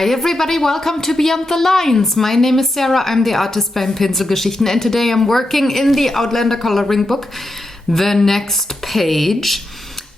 Hi everybody, welcome to Beyond the Lines. My name is Sarah, I'm the artist behind Pinselgeschichten, and today I'm working in the Outlander coloring book, the next page.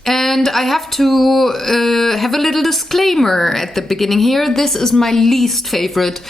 And I have to have a little disclaimer at the beginning here. This is my least favorite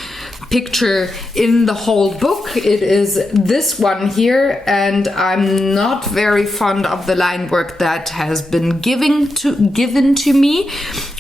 picture in the whole book. It is this one here, and I'm not very fond of the line work that has been given to me,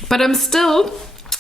but I'm still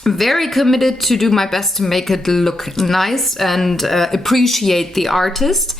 very committed to do my best to make it look nice and appreciate the artist.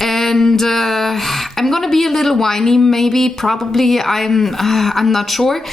And I'm gonna be a little whiny, maybe, probably. I'm not sure,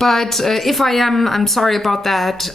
but if I am, I'm sorry about that.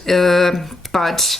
But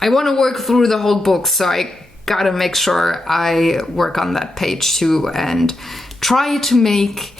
I want to work through the whole book, so I gotta make sure I work on that page too and try to make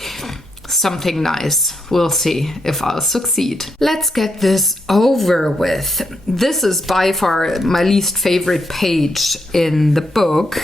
something nice. We'll see if I'll succeed. Let's get this over with. This is by far my least favorite page in the book,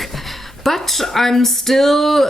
but I'm still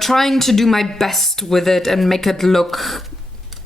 trying to do my best with it and make it look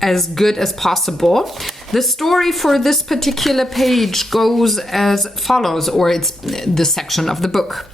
as good as possible. The story for this particular page goes as follows, or it's the section of the book.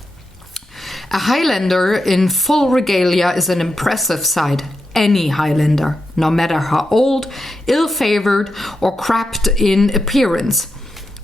A Highlander in full regalia is an impressive sight. Any Highlander, no matter how old, ill-favored, or crabbed in appearance.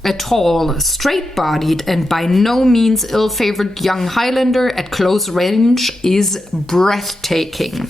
A tall, straight-bodied, and by no means ill-favored young Highlander at close range is breathtaking.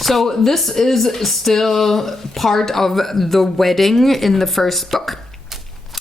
So this is still part of the wedding in the first book.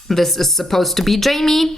This is supposed to be Jamie.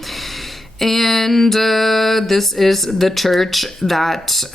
And this is the church that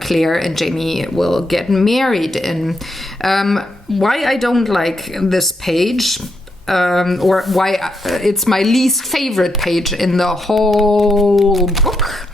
Claire and Jamie will get married in. Why I don't like this page, or why it's my least favorite page in the whole book,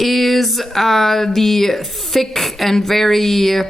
is the thick and very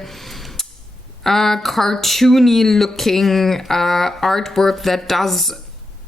cartoony looking artwork that does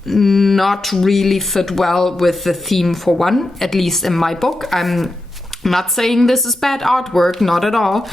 not really fit well with the theme, for one, at least in my book. I'm not saying this is bad artwork, not at all,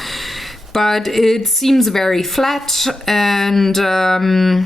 but it seems very flat and too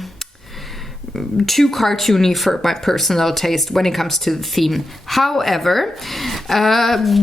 cartoony for my personal taste when it comes to the theme. However,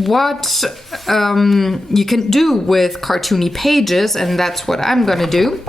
what you can do with cartoony pages, and that's what I'm gonna do,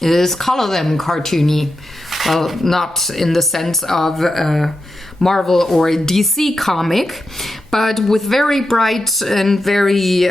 is color them cartoony. Well, not in the sense of Marvel or DC comic, but with very bright and very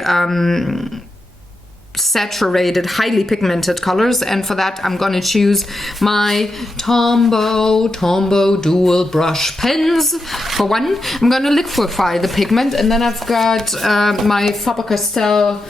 saturated, highly pigmented colors. And for that, I'm gonna choose my Tombow dual brush pens. For one, I'm gonna liquefy the pigment, and then I've got my Faber-Castell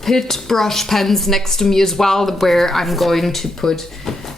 Pit brush pens next to me as well, where I'm going to put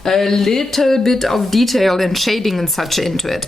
a little bit of detail and shading and such into it.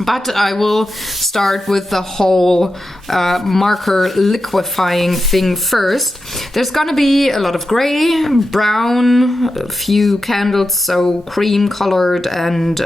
But I will start with the whole marker liquefying thing first. There's gonna be a lot of gray, brown, a few candles, so cream colored, and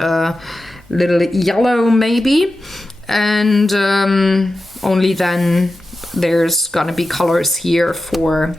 little yellow maybe. And only then there's gonna be colors here for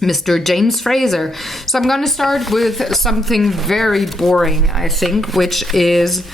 Mr. James Fraser. So I'm gonna start with something very boring, I think, which is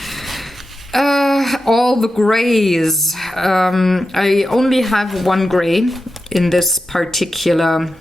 all the grays. I only have one gray in this particular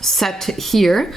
set here,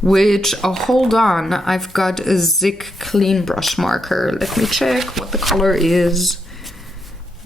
which, hold on, I've got a Zig clean brush marker. Let me check what the color is.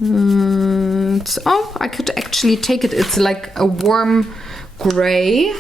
I could actually take it. It's like a warm gray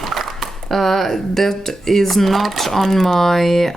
that is not on my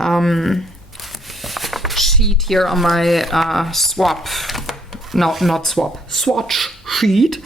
sheet here, on my swatch sheet,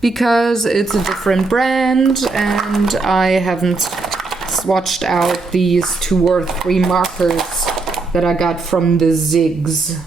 because it's a different brand and I haven't swatched out these 2 or 3 markers that I got from the Zigs.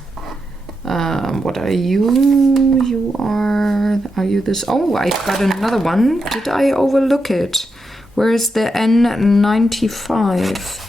What are you? Are you this? Oh, I've got another one. Did I overlook it? Where is the N95?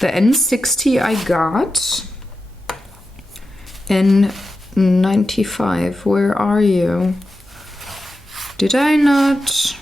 The N60 I got. N95, where are you? Did I not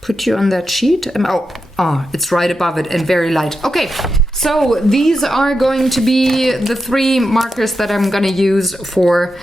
put you on that sheet? It's right above it and very light. Okay, so So these are going to be the 3 markers that I'm gonna use for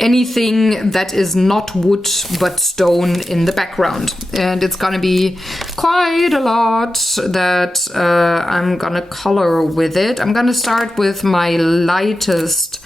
anything that is not wood but stone in the background. And it's gonna be quite a lot that I'm gonna color with it. I'm gonna start with my lightest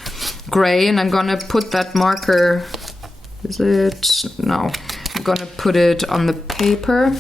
gray, and I'm gonna put that marker, is it? No. I'm gonna put it on the paper.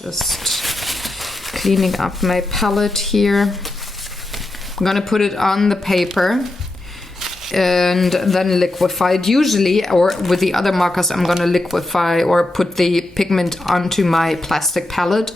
Just cleaning up my palette here. I'm gonna put it on the paper and then liquefy it. Usually, or with the other markers, I'm gonna liquefy or put the pigment onto my plastic palette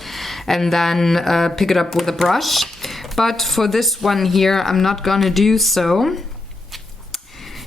and then pick it up with a brush. But for this one here, I'm not gonna do so.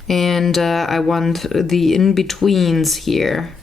And I want the in-betweens here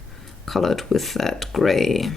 colored with that gray.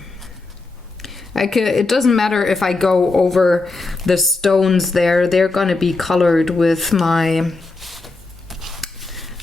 It doesn't matter if I go over the stones there, they're gonna be colored with my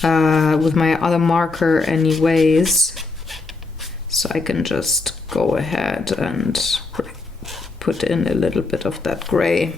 other marker anyways. So I can just go ahead and put in a little bit of that gray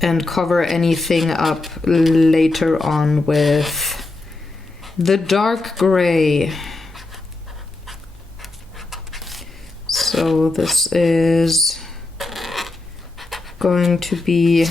and cover anything up later on with the dark gray. So this is going to be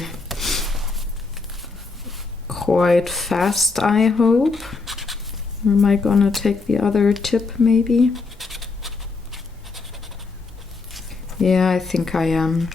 quite fast, I hope. Or am I gonna take the other tip maybe? Yeah, I think I am.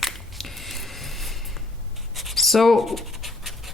So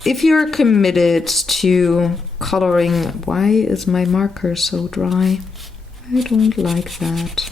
if you're committed to coloring, why is my marker so dry? I don't like that.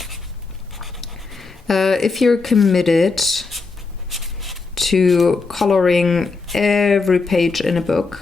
If you're committed to coloring every page in a book,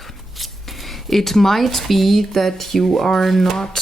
it might be that you are not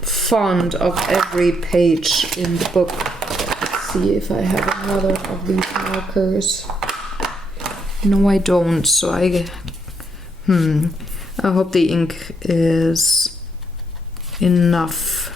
fond of every page in the book. Let's see if I have another of these markers. No, I don't. So I hope the ink is enough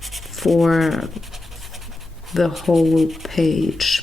for the whole page.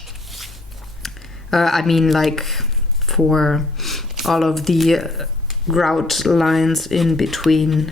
I mean, like for all of the grout lines in between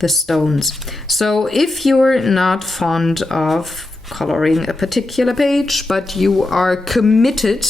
the stones. So if you're not fond of coloring a particular page, but you are committed,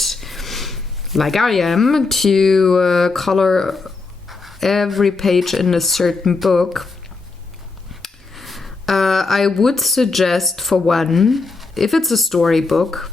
like I am, to color every page in a certain book, I would suggest, for one, if it's a storybook,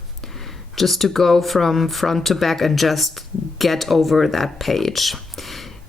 just to go from front to back and just get over that page.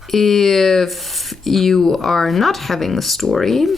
If you are not having a story,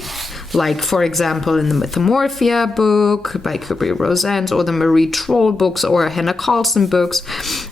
like for example in the Mythomorphia book by Kubri Rosens, or the Marie Troll books, or Hannah Carlson books,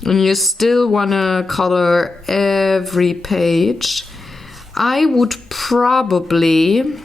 and you still want to color every page, I would probably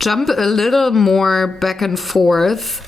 jump a little more back and forth.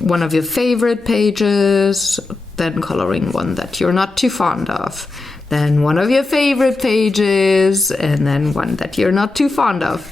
One of your favorite pages, then coloring one that you're not too fond of. Then one of your favorite pages, and then one that you're not too fond of.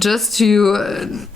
Just to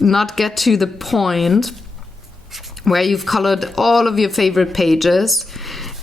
not get to the point where you've colored all of your favorite pages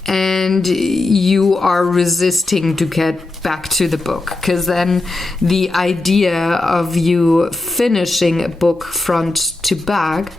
and you are resisting to get back to the book, because then the idea of you finishing a book front to back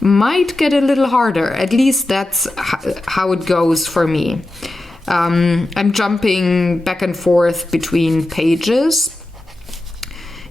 might get a little harder. At least that's how it goes for me. I'm jumping back and forth between pages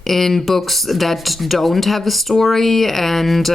in books that don't have a story, and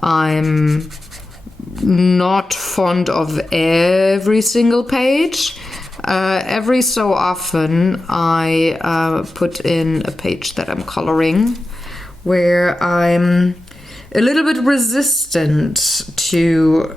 I'm not fond of every single page. Every so often I put in a page that I'm coloring where I'm a little bit resistant to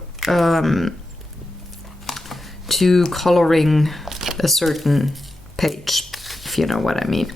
coloring a certain page, if you know what I mean.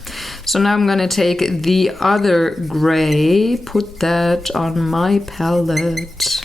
So now I'm going to take the other gray, put that on my palette,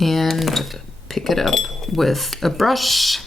and pick it up with a brush,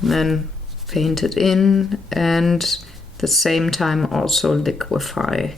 and then paint it in, and at the same time also liquefy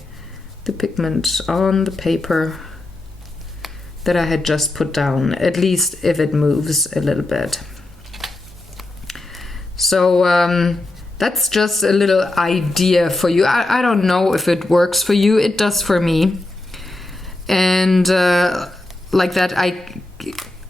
the pigment on the paper that I had just put down, at least if it moves a little bit. So that's just a little idea for you. I don't know if it works for you. It does for me. And like that, I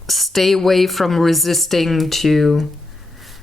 stay away from resisting to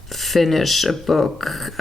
finish a book,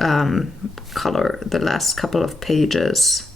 color the last couple of pages,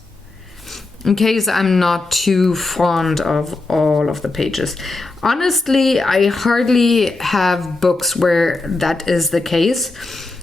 in case I'm not too fond of all of the pages. Honestly, I hardly have books where that is the case.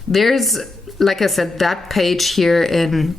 There's, like I said, that page here in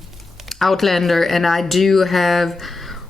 Outlander, and I do have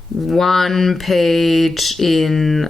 one page in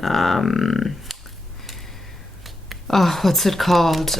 what's it called?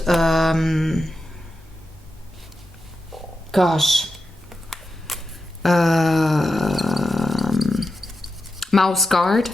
Mouse Guard,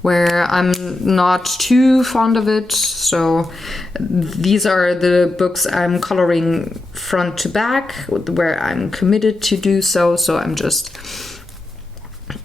where I'm not too fond of it. So these are the books I'm coloring front to back, where I'm committed to do so. So I'm just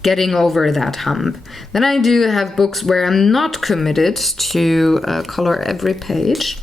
getting over that hump. Then I do have books where I'm not committed to color every page.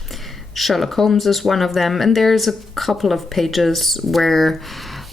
Sherlock Holmes is one of them, and there's a couple of pages where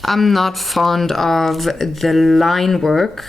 I'm not fond of the line work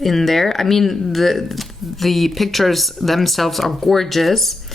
in there. I mean, the pictures themselves are gorgeous,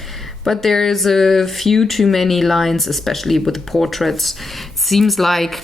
but there's a few too many lines, especially with the portraits. It seems like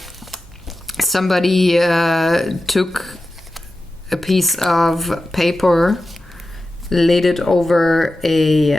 somebody took a piece of paper, laid it over a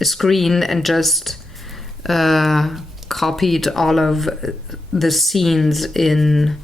screen, and just copied all of the scenes in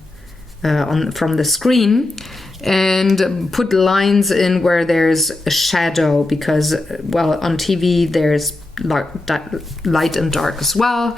from the screen, and put lines in where there's a shadow, because, well, on TV there's light and dark as well.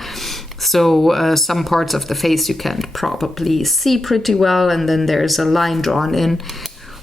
So some parts of the face you can probably see pretty well, and then there's a line drawn in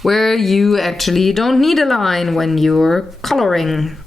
where you actually don't need a line when you're coloring.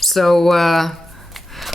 So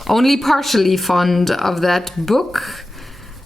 only partially fond of that book.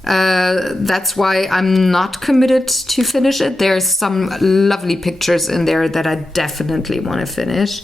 That's why I'm not committed to finish it. There's some lovely pictures in there that I definitely want to finish.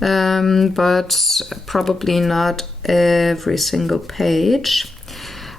But probably not every single page.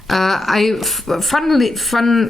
Fun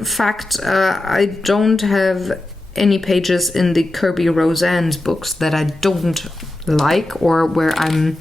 fact, I don't have any pages in the Kirby Roseanne's books that I don't like, or where I'm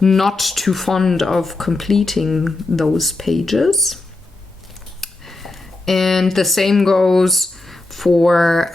not too fond of completing those pages. And the same goes for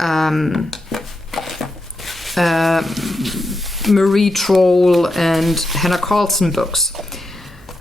Marie Troll and Hannah Carlson books.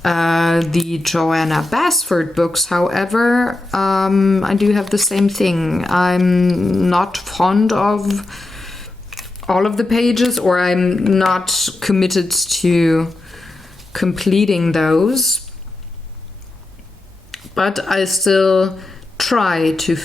The Joanna Basford books, however, I do have the same thing. I'm not fond of all of the pages, or I'm not committed to completing those. But I still try to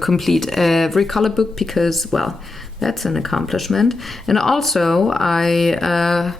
complete every color book, because, well, that's an accomplishment. And also I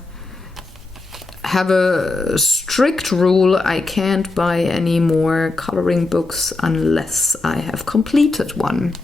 have a strict rule: I can't buy any more coloring books unless I have completed one.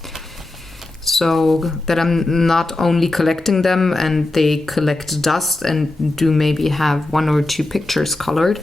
So that I'm not only collecting them and they collect dust and do maybe have one or two pictures colored,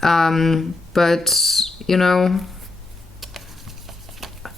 but, you know,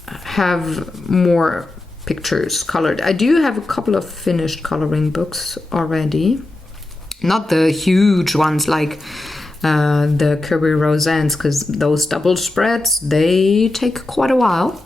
have more pictures colored. I do have a couple of finished coloring books already. Not the huge ones like the Kirby Roseanne's, because those double spreads, they take quite a while.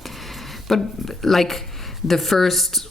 But like the first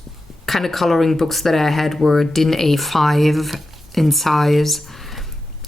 kind of coloring books that I had were DIN A5 in size,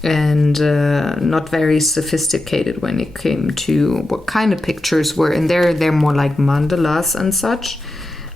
and not very sophisticated when it came to what kind of pictures were in there. They're more like mandalas and such.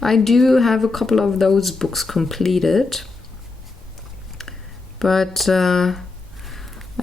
I do have a couple of those books completed, but I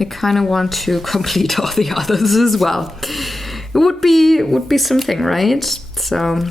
kind of want to complete all the others as well. It would be something, right? So,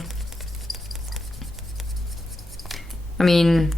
I mean,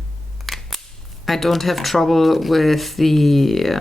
I don't have trouble with the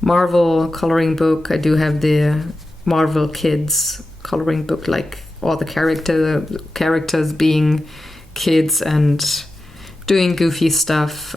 Marvel coloring book. I do have the Marvel Kids coloring book, like all the characters being kids and doing goofy stuff.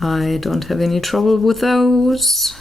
I don't have any trouble with those.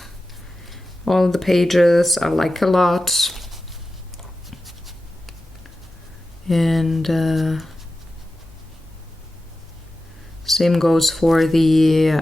All the pages I like a lot. And same goes for the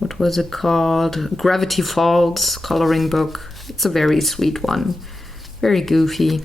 what was it called? Gravity Falls coloring book. It's a very sweet one. Very goofy,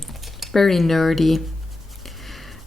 very nerdy.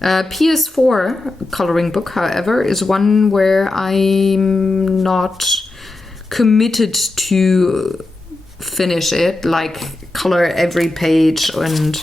PS4 coloring book, however, is one where I'm not committed to finish it, like color every page and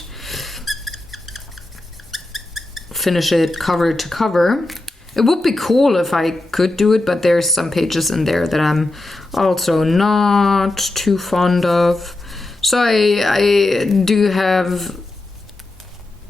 finish it cover to cover. It would be cool if I could do it, but there's some pages in there that I'm also not too fond of. So I do have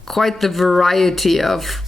quite the variety of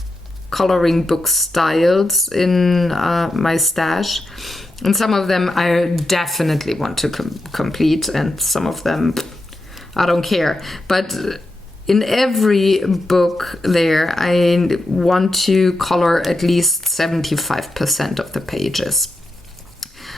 coloring book styles in my stash. And some of them I definitely want to complete, and some of them I don't care. But in every book there, I want to color at least 75% of the pages.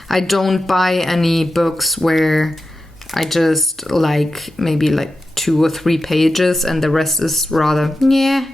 I don't buy any books where I just like maybe like 2 or 3 pages and the rest is rather, yeah.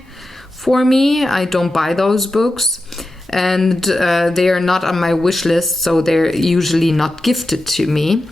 For me, I don't buy those books, and they are not on my wish list, so they're usually not gifted to me.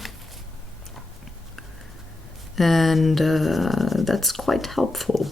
And that's quite helpful,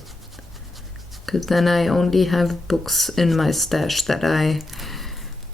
because then I only have books in my stash that I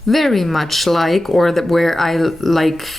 very much like, or that where I like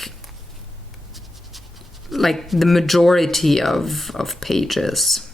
the majority of pages.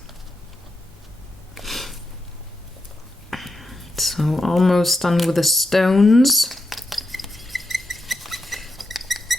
So almost done with the stones.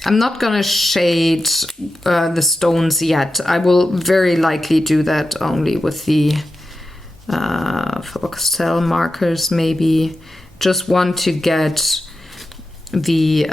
I'm not gonna shade the stones yet. I will very likely do that only with the Faber-Castell markers, maybe. Just want to get the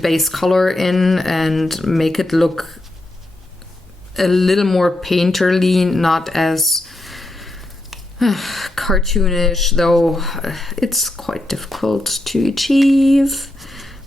base color in and make it look a little more painterly, not as cartoonish, though it's quite difficult to achieve.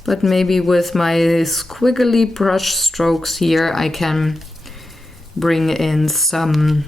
But maybe with my squiggly brush strokes here I can bring in some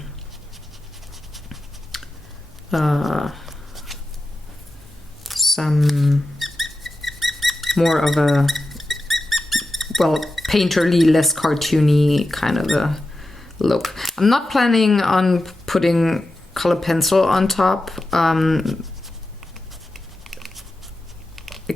more of a, well, painterly, less cartoony kind of a look. I'm not planning on putting color pencil on top. I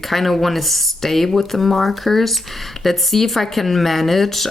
kind of want to stay with the markers. Let's see if I can manage.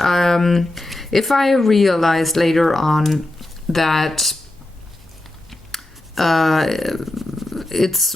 If I realize later on that it's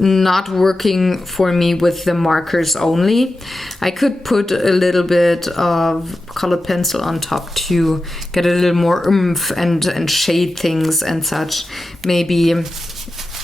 not working for me with the markers only, I could put a little bit of colored pencil on top to get a little more oomph and shade things and such. Maybe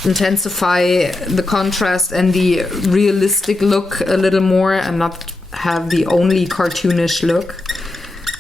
intensify the contrast and the realistic look a little more and not have the only cartoonish look.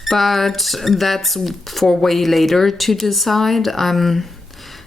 But that's for way later to decide. I'm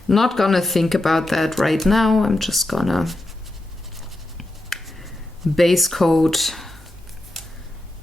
not gonna think about that right now. I'm just gonna base coat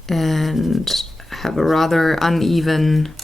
and have a rather uneven,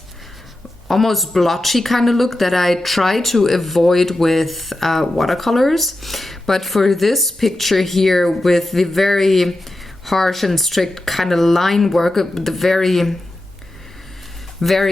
almost blotchy kind of look that I try to avoid with watercolors. But for this picture here, with the very harsh and strict kind of line work, the very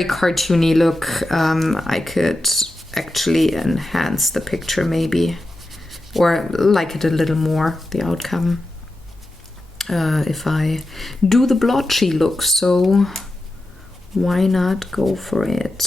cartoony look, I could actually enhance the picture maybe, or like it a little more, the outcome, if I do the blotchy look. So why not go for it?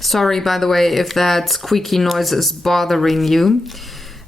Sorry, by the way, if that squeaky noise is bothering you.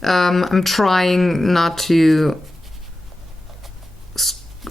I'm trying not to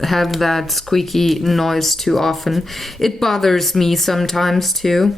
have that squeaky noise too often. It bothers me sometimes too,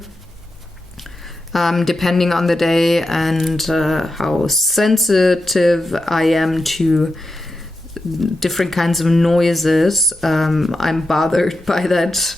depending on the day and how sensitive I am to different kinds of noises, I'm bothered by that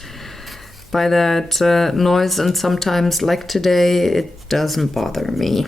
noise, and sometimes, like today, it doesn't bother me.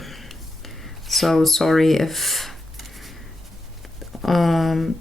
So sorry if the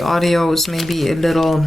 audio is maybe a little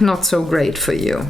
not so great for you.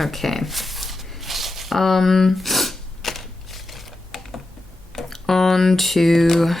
Okay. On to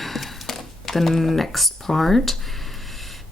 the next part.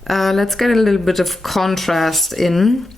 Let's get a little bit of contrast in.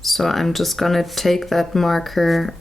So I'm just gonna take that marker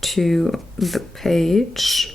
to the page.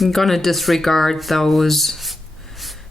I'm gonna disregard those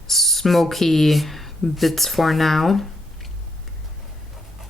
smoky bits for now.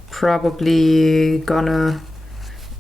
Probably gonna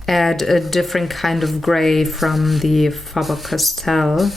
add a different kind of gray from the Faber-Castell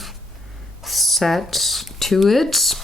set to it.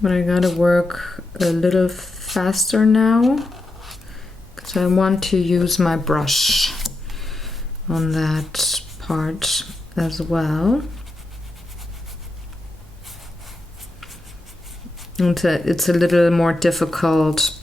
But I gotta work a little faster now because I want to use my brush on that part as well. And it's a little more difficult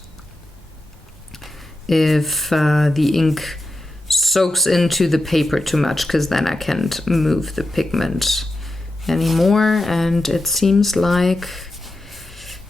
if the ink soaks into the paper too much, because then I can't move the pigment anymore, and it seems like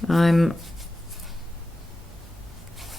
I'm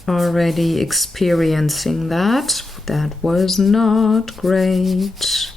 already experiencing that. That was not great.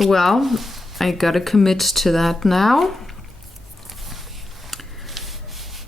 Well, I gotta commit to that now,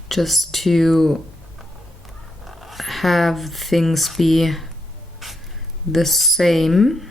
just to have things be the same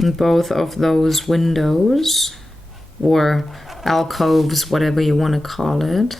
in both of those windows, or alcoves, whatever you want to call it.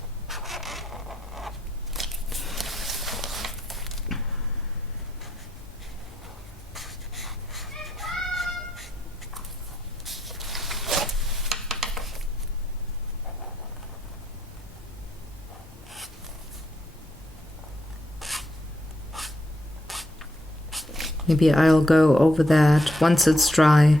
Maybe I'll go over that once it's dry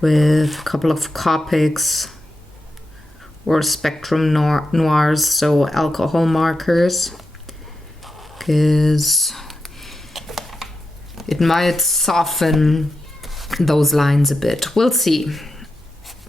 with a couple of Copics or Spectrum Noirs, so alcohol markers, because it might soften those lines a bit. We'll see.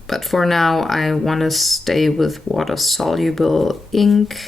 But for now, I want to stay with water-soluble ink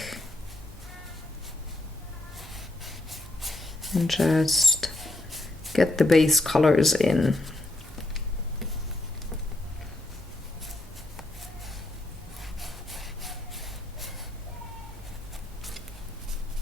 and just get the base colors in.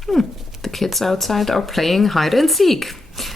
The kids outside are playing hide and seek.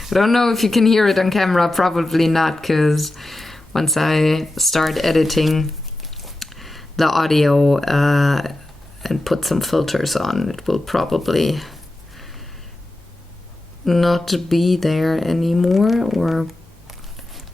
I don't know if you can hear it on camera, probably not, because once I start editing the audio and put some filters on, it will probably not be there anymore or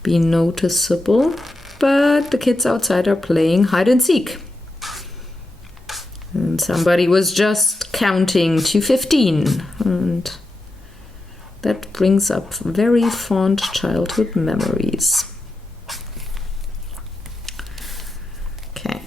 be noticeable. But the kids outside are playing hide and seek. And somebody was just counting to 15. And that brings up very fond childhood memories. Okay.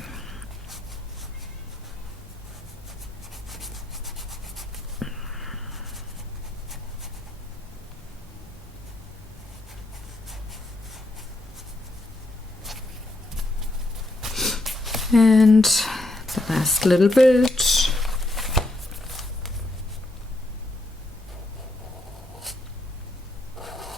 And the last little bit.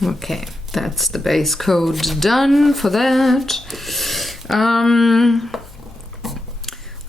Okay, that's the base coat done for that.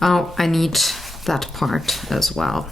Oh, I need that part as well.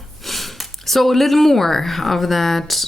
So a little more of that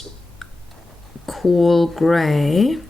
cool gray.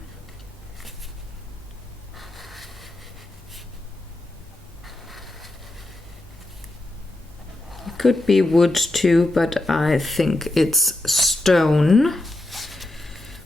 It could be wood too, but I think it's stone.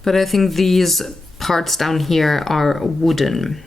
But I think these parts down here are wooden.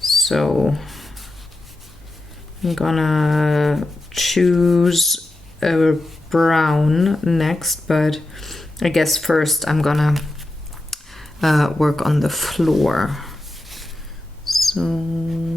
So I'm gonna choose a brown next, but I guess first I'm gonna work on the floor. So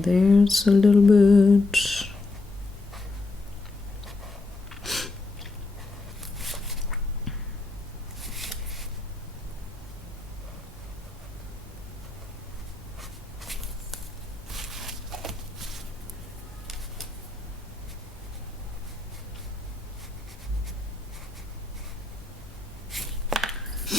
there's a little bit.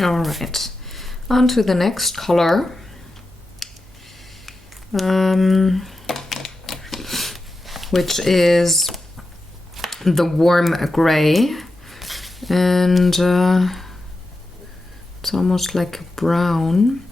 All right, on to the next color. Which is the warm gray, and it's almost like a brown.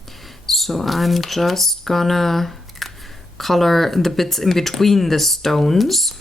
So I'm just gonna color the bits in between the stones.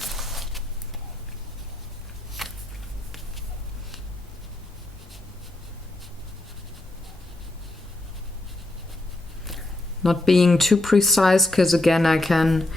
Not being too precise, because again I can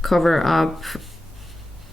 cover up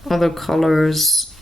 other colors,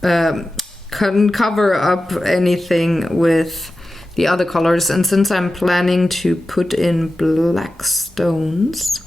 can cover up anything with the other colors. And since I'm planning to put in black stones,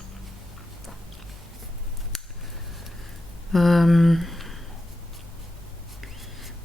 I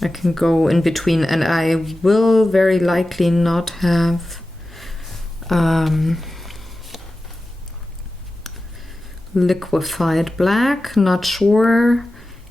can go in between, and I will very likely not have liquefied black, not sure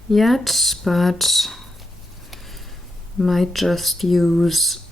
yet, but might just use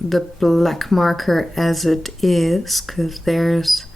the black marker as it is, because there's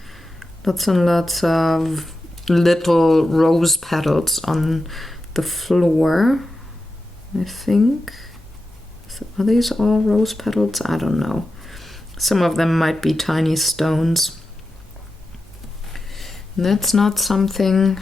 lots and lots of little rose petals on the floor, I think. Are these all rose petals? I don't know. Some of them might be tiny stones. That's not something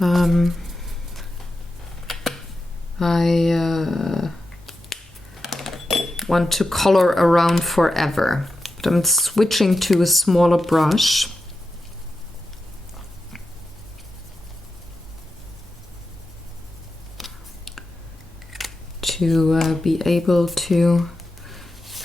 I want to color around forever. But I'm switching to a smaller brush. To be able to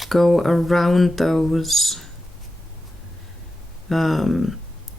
go around those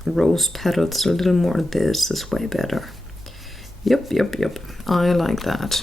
rose petals a little more. This is way better. Yep. I like that.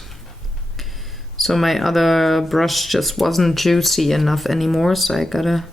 So my other brush just wasn't juicy enough anymore, so I gotta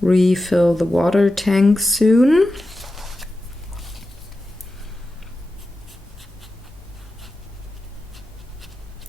refill the water tank soon.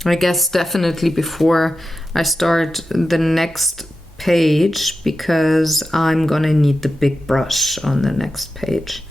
I guess definitely before I start the next page, because I'm gonna need the big brush on the next page.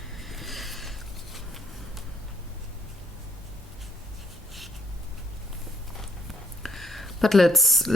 But let's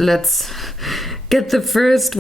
get the first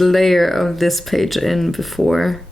layer of this page in before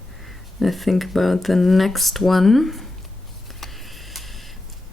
I think about the next one.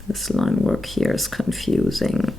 This line work here is confusing.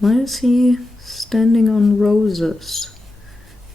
Why is he standing on roses?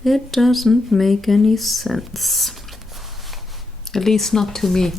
It doesn't make any sense. At least not to me.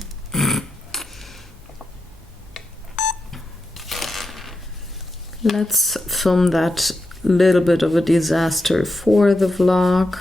Let's film that little bit of a disaster for the vlog.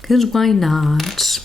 Because why not?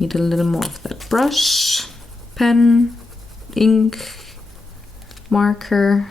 Need a little more of that brush, pen, ink, marker.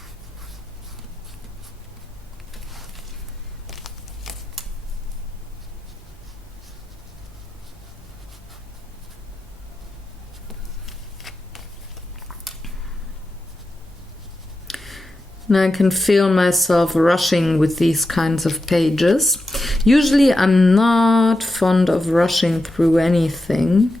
And I can feel myself rushing with these kinds of pages. Usually I'm not fond of rushing through anything,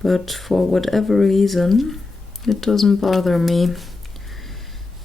but for whatever reason, it doesn't bother me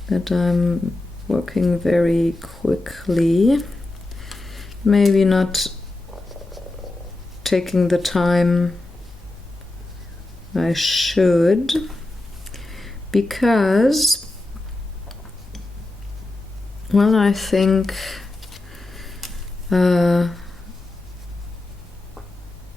that I'm working very quickly. Maybe not taking the time I should, because well, I think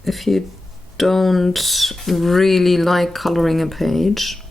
if you don't really like coloring a page,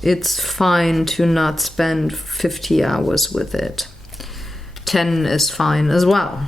it's fine to not spend 50 hours with it. 10 is fine as well.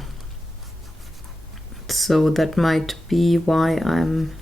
So that might be why I'm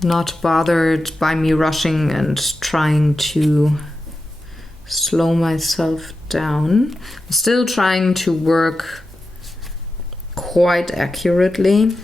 not bothered by me rushing and trying to slow myself down. I'm still trying to work quite accurately,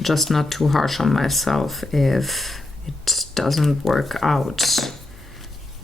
just not too harsh on myself if it doesn't work out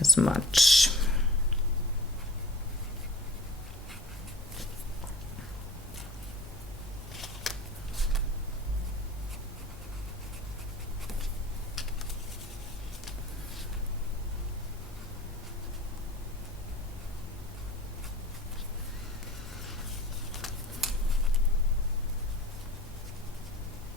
as much.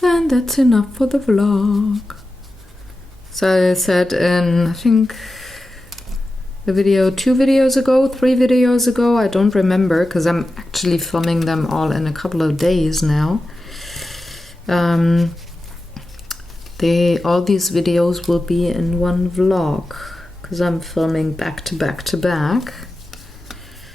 And that's enough for the vlog. So I said in, I think, the video 2 videos ago, 3 videos ago, I don't remember, because I'm actually filming them all in a couple of days now. All these videos will be in one vlog, because I'm filming back to back to back.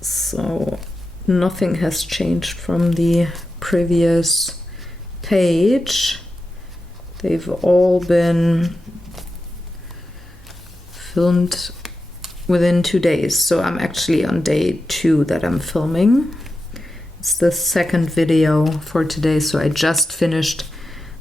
So nothing has changed from the previous page. They've all been filmed within 2 days. So I'm actually on day 2 that I'm filming. It's the second video for today. So I just finished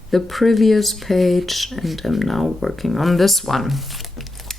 the previous page and I'm now working on this one.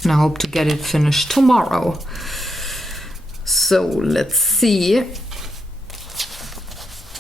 And I hope to get it finished tomorrow. So let's see.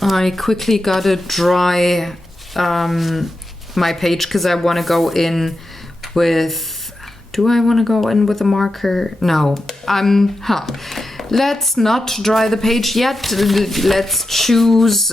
I quickly gotta dry my page because I want to go in with. Do I want to go in with a marker? No. Let's not dry the page yet. Let's choose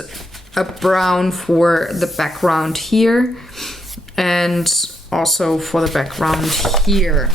a brown for the background here and also for the background here.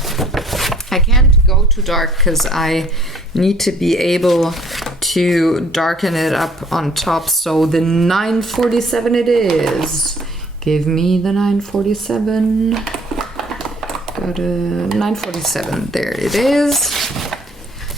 I can't go too dark because I need to be able to darken it up on top. So the 947 it is. Give me the 947. Got a 947. There it is.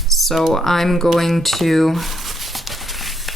So I'm going to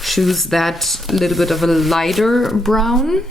choose that little bit of a lighter brown.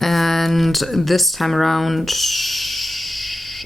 And this time around,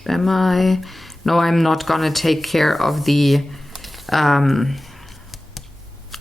am I? No, I'm not gonna take care of the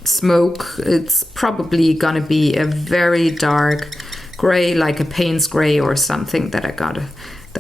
smoke. It's probably gonna be a very dark gray, like a Payne's gray or something that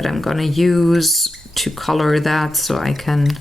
I'm gonna use to color that, so I can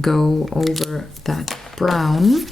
go over that brown.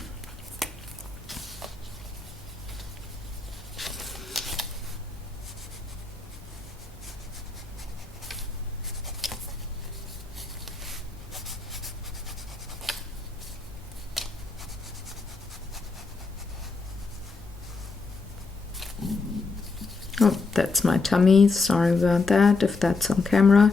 Oh, that's my tummy. Sorry about that, if that's on camera.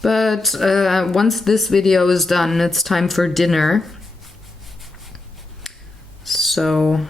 But once this video is done, it's time for dinner. So,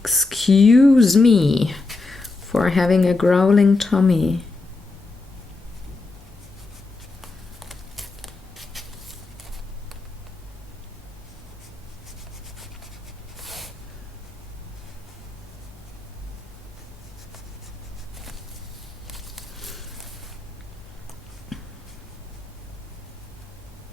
excuse me for having a growling tummy.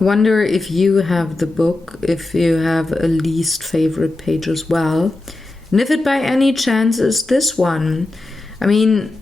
I wonder if you have the book, if you have a least favorite page as well. And if it by any chance is this one. I mean,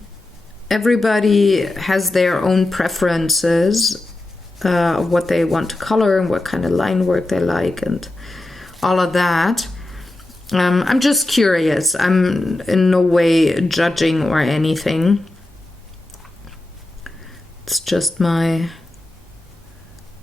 everybody has their own preferences, what they want to color and what kind of line work they like and all of that. I'm just curious. I'm in no way judging or anything. It's just my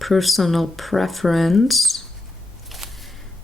personal preference,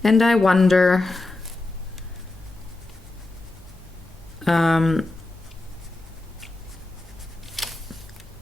and I wonder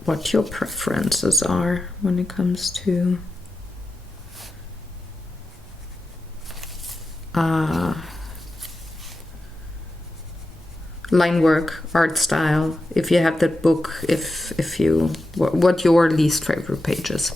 what your preferences are when it comes to line work, art style, if you have that book, if you, what your least favorite page is.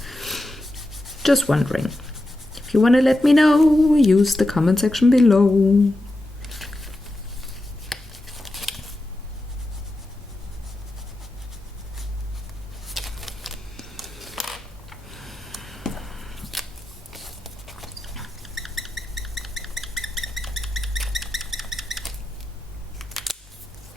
Just wondering. If you want to let me know, use the comment section below.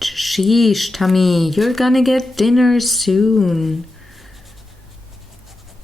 Sheesh, Tummy, you're gonna get dinner soon.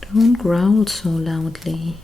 Don't growl so loudly.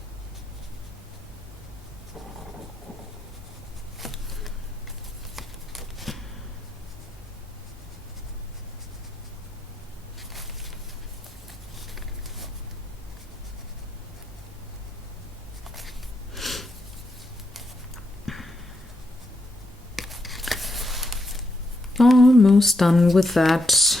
Almost done with that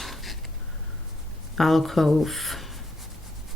alcove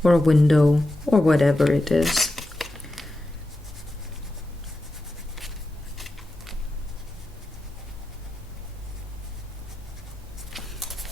or window or whatever it is.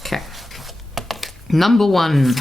Okay, number one.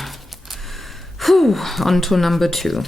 Whew, on to number two.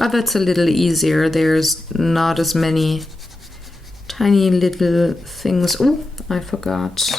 Oh, that's a little easier. There's not as many tiny little things. Oh, I forgot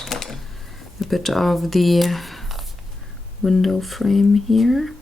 a bit of the window frame here.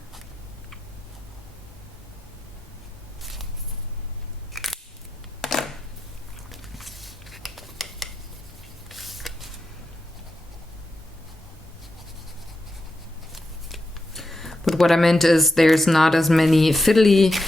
But what I meant is there's not as many fiddly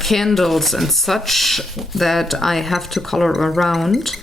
candles and such that I have to color around.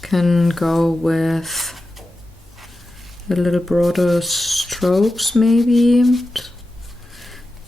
Can go with a little broader strokes maybe.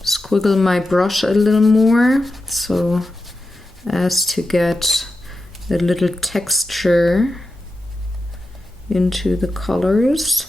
Squiggle my brush a little more so as to get a little texture into the colors.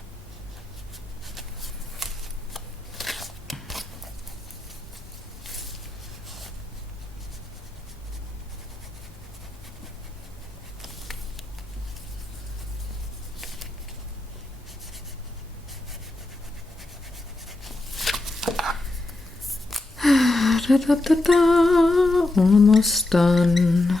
Almost done.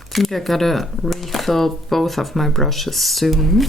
I think I gotta refill both of my brushes soon. I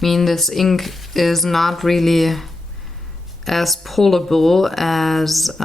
mean, this ink is not really as pullable as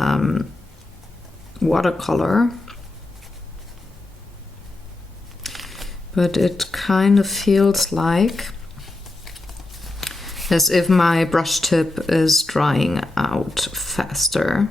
watercolor, but it kind of feels like as if my brush tip is drying out faster.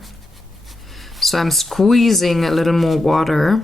So I'm squeezing a little more water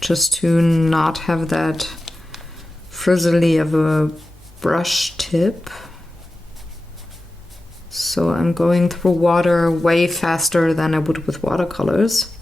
just to not have that frizzly of a brush tip. So I'm going through water way faster than I would with watercolors,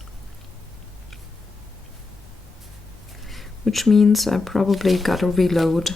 which means I probably gotta reload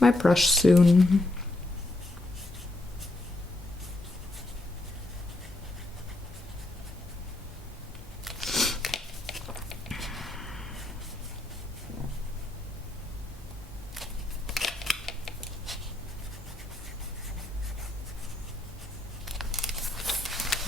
my brush soon.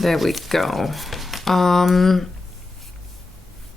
There we go. Now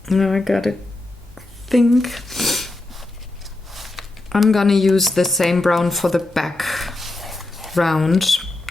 I gotta think. I'm gonna use the same brown for the background,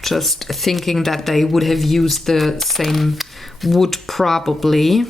just thinking that they would have used the same wood probably.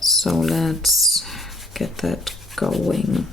So let's get that going.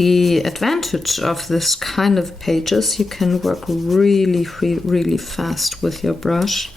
The advantage of this kind of page is you can work really, really fast with your brush.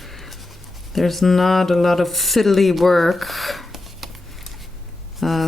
There's not a lot of fiddly work,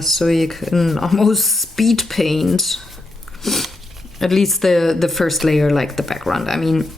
so you can almost speed paint. At least the first layer, like the background. I mean,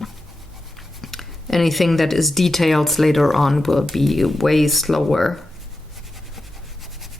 anything that is detailed later on will be way slower.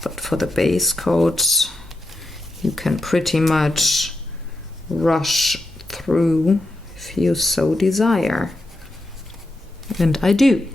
But for the base coat, you can pretty much rush through if you so desire. And I do.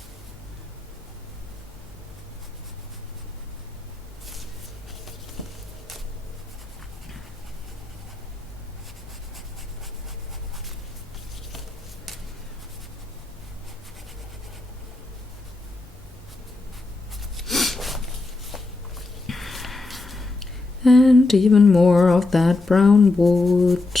And even more of that brown wood.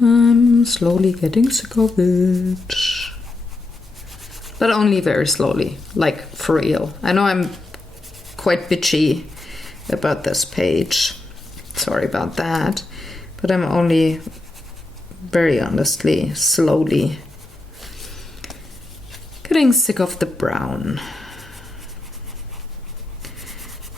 I'm slowly getting sick of it. But only very slowly, like for real. I know I'm quite bitchy about this page. Sorry about that. But I'm only very honestly, slowly getting sick of the brown.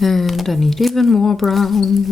And I need even more brown.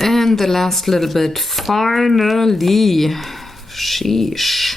And the last little bit, finally. Sheesh.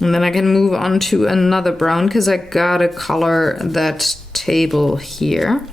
And then I can move on to another brown because I gotta color that table here.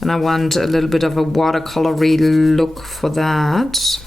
And I want a little bit of a watercolory look for that.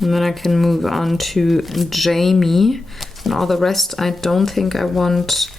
And then I can move on to Jamie. And all the rest, I don't think I want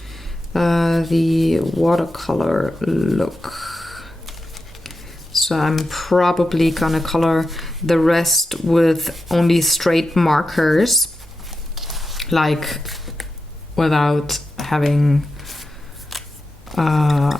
the watercolor look. So I'm probably gonna color the rest with only straight markers, like without having to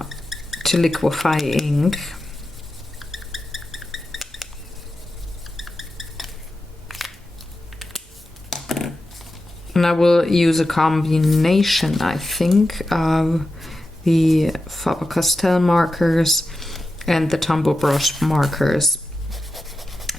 liquefy ink. And I will use a combination, I think, of the Faber-Castell markers and the Tombow brush markers,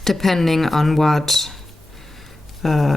depending on what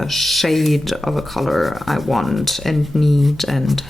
shade of a color I want and need. And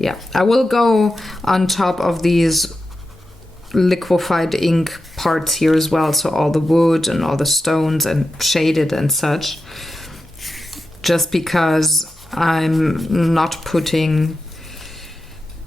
yeah, I will go on top of these liquefied ink parts here as well, so all the wood and all the stones and shaded and such. Just because I'm not putting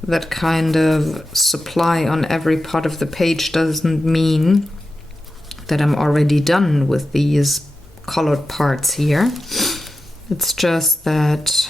that kind of supply on every part of the page doesn't mean that I'm already done with these colored parts here. It's just that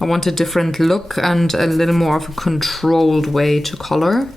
I want a different look and a little more of a controlled way to color.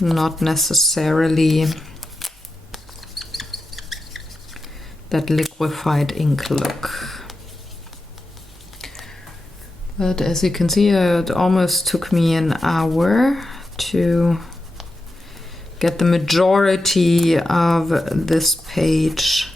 Not necessarily that liquefied ink look. But as you can see, it almost took me an hour to get the majority of this page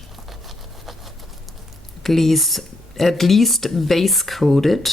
at least base coated.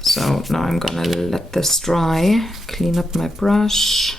So now I'm gonna let this dry, clean up my brush.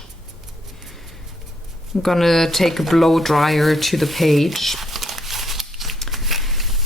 I'm gonna take a blow dryer to the page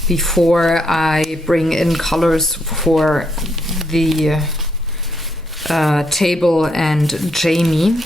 before I bring in colors for the table and Jamie,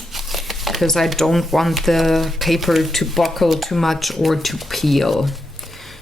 because I don't want the paper to buckle too much or to peel.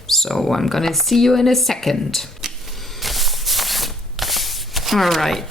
So I'm gonna see you in a second. All right,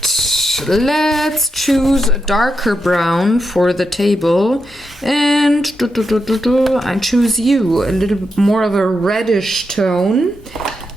let's choose a darker brown for the table, and I choose you, a little bit more of a reddish tone,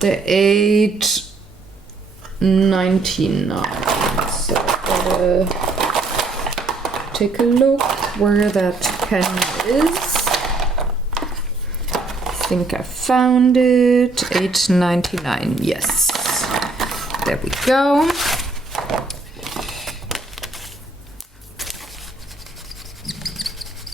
the 899. So take a look where that pen is. I think I found it. 899. Yes. There we go.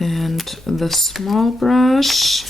And the small brush.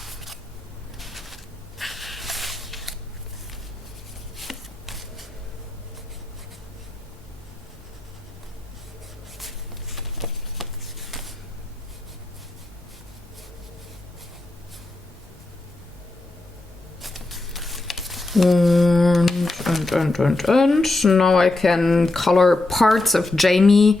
And now I can color parts of Jamie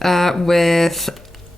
with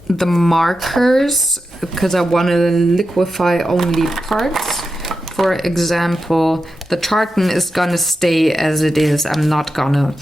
the markers, because I want to liquefy only parts. For example, the tartan is gonna stay as it is. I'm not gonna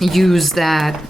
use that,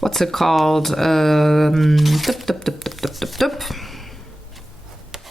what's it called?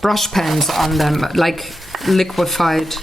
Brush pens on them, like liquefied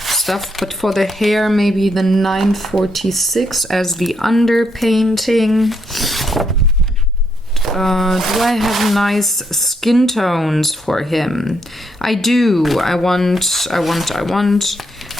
stuff. But for the hair, maybe the 946 as the underpainting. Do I have nice skin tones for him? I do. I want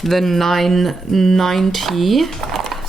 the 990.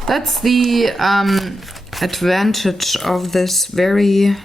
That's the advantage of this very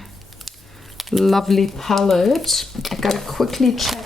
lovely palette. I gotta quickly check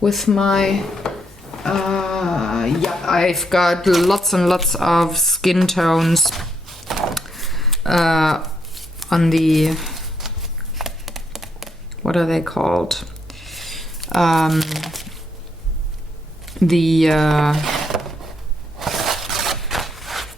with my yeah, I've got lots and lots of skin tones on the, what are they called, the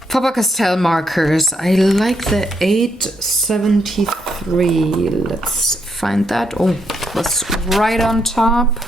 Faber-Castell markers. I like the 873. Let's find that. Oh, it was right on top.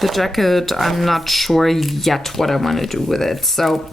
The jacket, I'm not sure yet what I want to do with it. So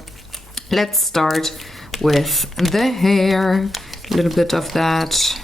let's start with the hair. A little bit of that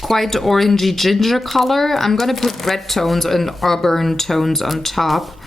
quite orangey ginger color. I'm gonna put red tones and auburn tones on top,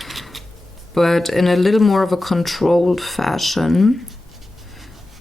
but in a little more of a controlled fashion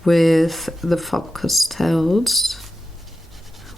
with the Faber-Castells,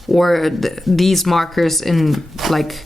or these markers in like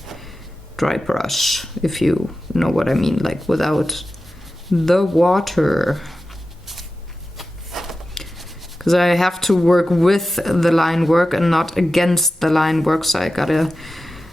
dry brush, if you know what I mean, like without the water. Because I have to work with the line work and not against the line work, so I gotta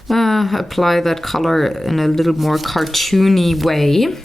apply that color in a little more cartoony way.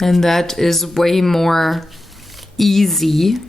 And that is way more easy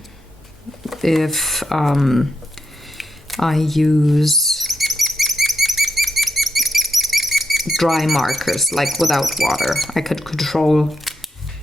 if I use dry markers, like without water. I could control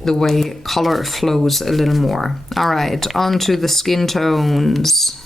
the way color flows a little more. All right, on to the skin tones.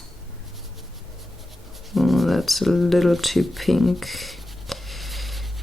Oh, that's a little too pink.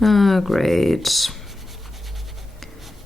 Ah, great.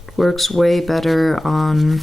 It works way better on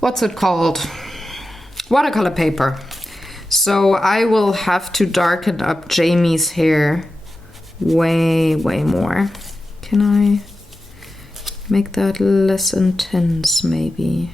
what's it called? Watercolor paper. So I will have to darken up Jamie's hair way more. Can I make that less intense maybe?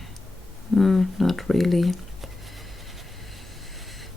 Not really.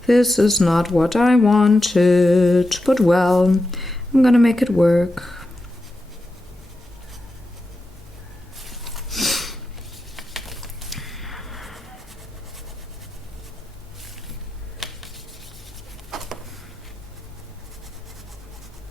This is not what I wanted, but well, I'm gonna make it work.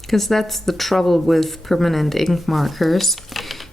Because that's the trouble with permanent ink markers.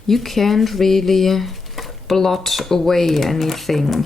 You can't really blot away anything.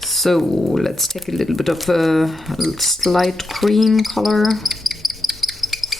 So let's take a little bit of a slight cream color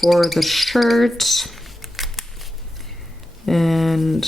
for the shirt. And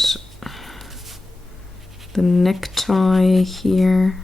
the necktie here.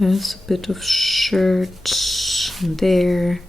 There's a bit of shirt there,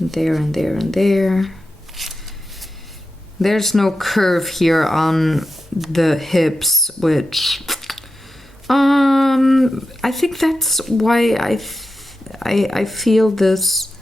and there, and there, and there. There's no curve here on the hips, which I think that's why I feel this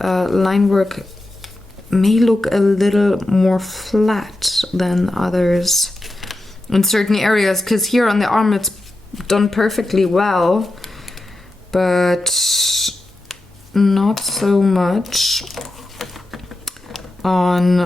line work may look a little more flat than others in certain areas, because here on the arm it's done perfectly well, but not so much on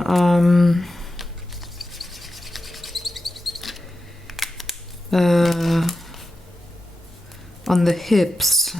the hips.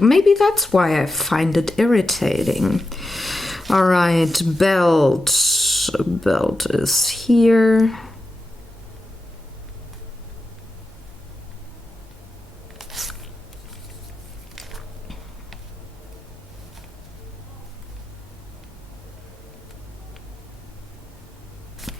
Maybe that's why I find it irritating. All right, belt is here.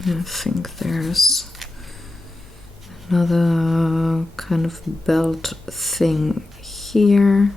I think there's another kind of belt thing here.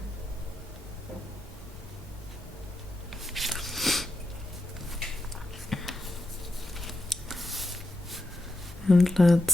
And that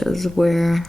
is where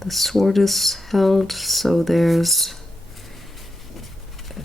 the sword is held, so there's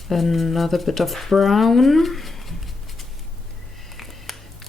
another bit of brown.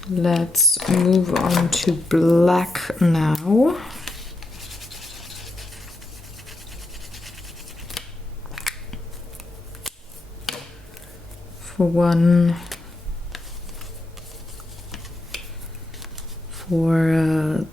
Let's move on to black now. For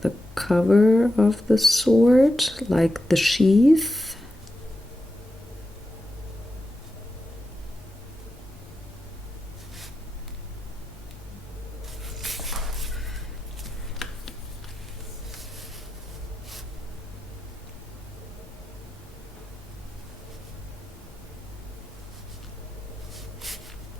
the cover of the sword, like the sheath.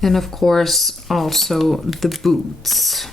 And of course, also the boots.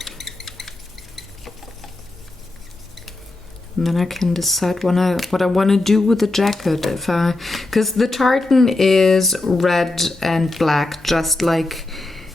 And then I can decide what I want to do with the jacket. Because the tartan is red and black, just like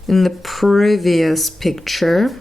in the previous picture.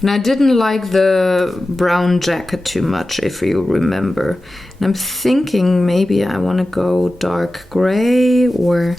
And I didn't like the brown jacket too much, if you remember. And I'm thinking maybe I want to go dark gray or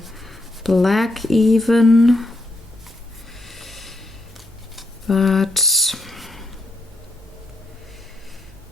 black even. But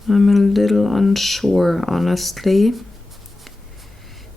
I'm a little unsure, honestly,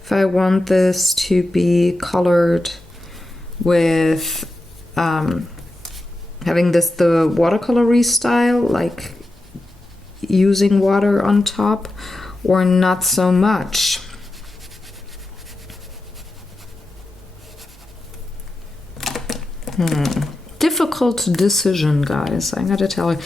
if I want this to be colored with having this the watercolory style, like using water on top, or not so much. Difficult decision, guys, I gotta tell you.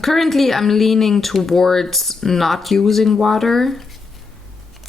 Currently I'm leaning towards not using water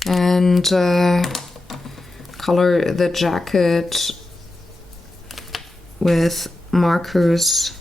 and color the jacket with markers,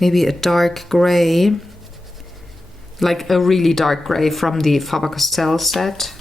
maybe a dark gray, like a really dark gray from the Faber-Castell set,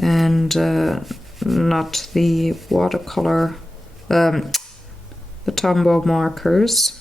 and not the watercolor, the Tombow markers.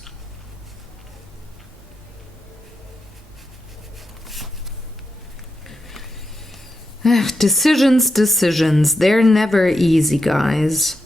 Decisions, they're never easy, guys.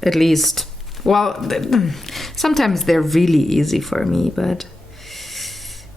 At least, well, sometimes they're really easy for me, but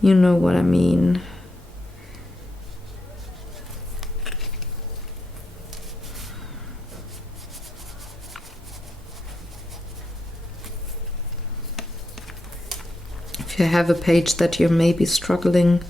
you know what I mean. If you have a page that you're maybe struggling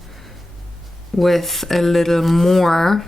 with a little more,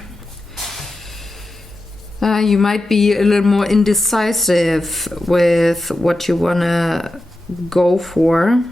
you might be a little more indecisive with what you want to go for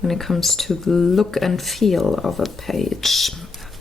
when it comes to the look and feel of a page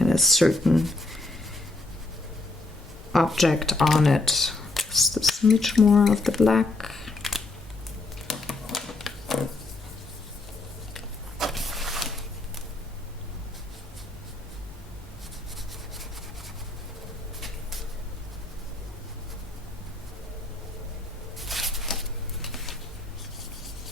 and a certain object on it. Just a smidge more of the black.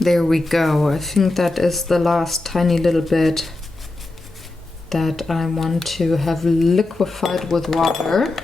There we go. I think that is the last tiny little bit that I want to have liquefied with water.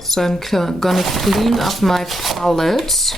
So I'm gonna clean up my palette.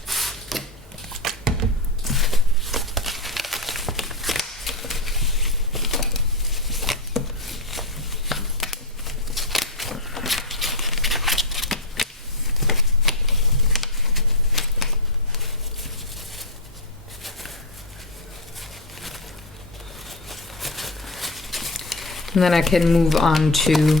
And then I can move on to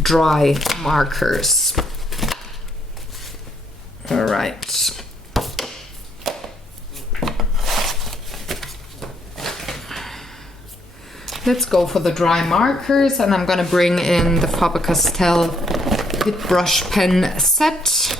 dry markers. All right. Let's go for the dry markers, and I'm gonna bring in the Faber-Castell Hit Brush Pen set.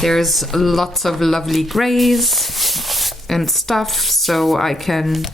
There's lots of lovely grays and stuff, so I can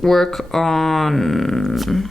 work on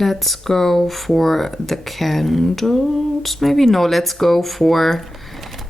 let's go for the candles, maybe. No, let's go for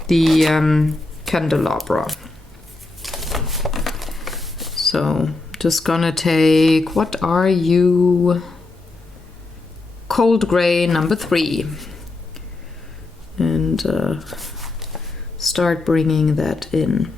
the candelabra. So just gonna take, what are you, cold gray number 3, and start bringing that in.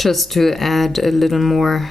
just to add a little more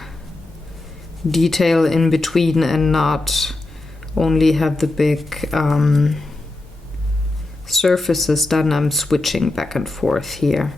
detail in between and not only have the big surfaces done. I'm switching back and forth here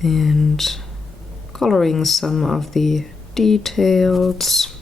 and coloring some of the details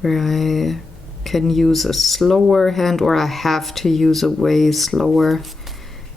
where I can use a slower hand, or I have to use a way slower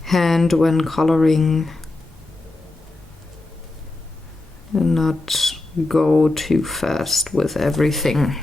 hand when coloring, and not go too fast with everything.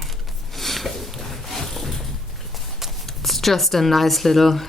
It's just a nice little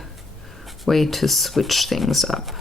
way to switch things up.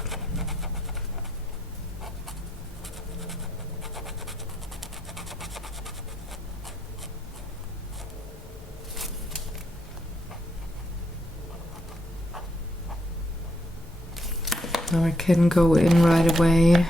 Now I can go in right away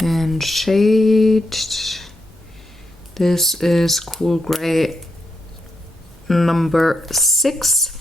and shade. This is Cool Gray number 6,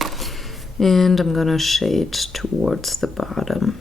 and I'm gonna shade towards the bottom.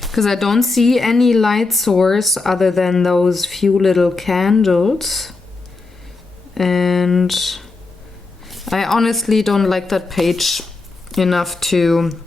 Because I don't see any light source other than those few little candles, and I honestly don't like that page enough to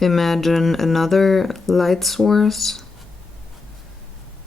imagine another light source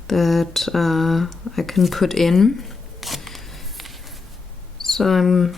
that I can put in. So I'm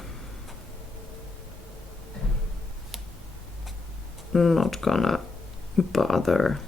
not gonna bother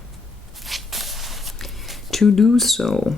to do so.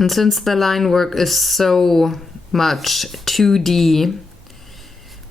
And since the line work is so much 2D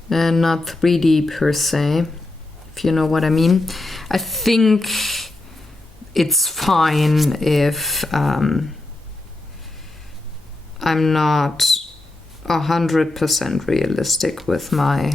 and not 3D per se, if you know what I mean, I think it's fine if I'm not 100% realistic with my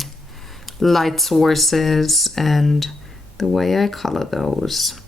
light sources and the way I color those.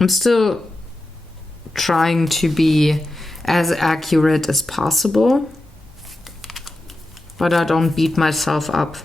I'm still trying to be as accurate as possible, but I don't beat myself up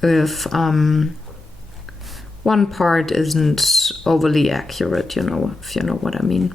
if one part isn't overly accurate, you know, if you know what I mean.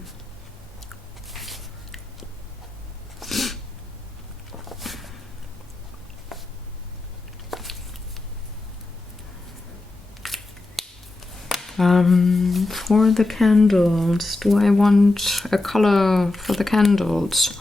For the candles, do I want a color for the candles?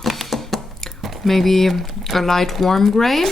Maybe a light warm gray?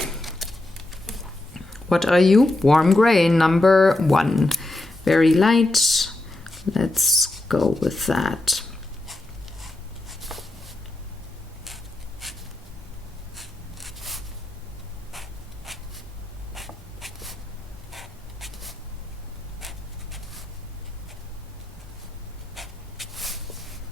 What are you? Warm gray, number 1. Very light. Let's go with that.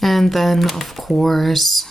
And then, of course,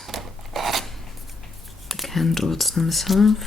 the candles themselves.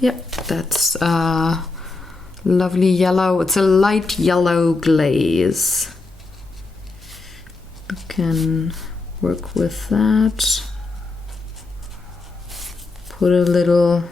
Yep, that's a lovely yellow. It's a light yellow glaze. We can work with that. Put a little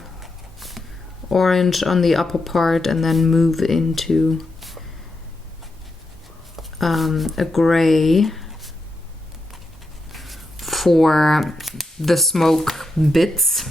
orange on the upper part and then move into a gray for the smoke bits.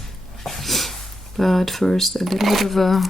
But first a little bit of a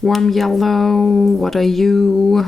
warm yellow. What are you?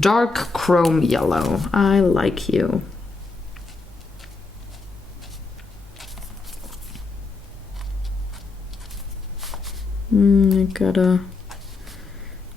Dark chrome yellow. I like you. I gotta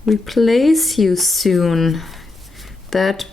replace you soon. That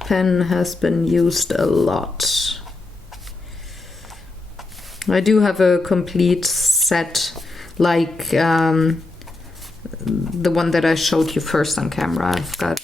pen has been used a lot. I do have a complete set, like the one that I showed you first on camera. I've got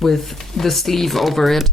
with the sleeve over it.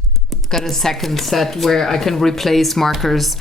got a second set where I can replace markers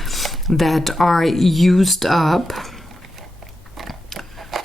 that are used up.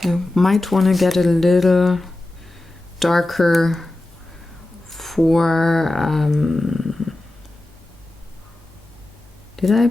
You might want to get a little darker for did I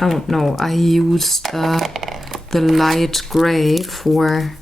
don't know, I used the light gray for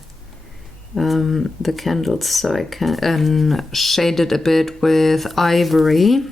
the candles, so I can shade it a bit with ivory,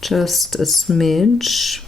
just a smidge.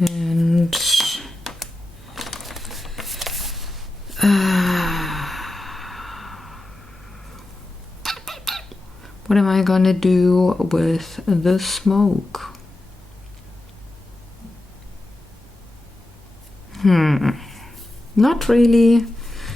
And what am I gonna do with the smoke? Not really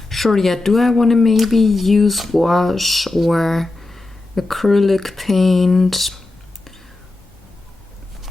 sure yet. Do I want to maybe use gouache or acrylic paint?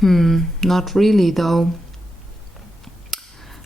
Not really though.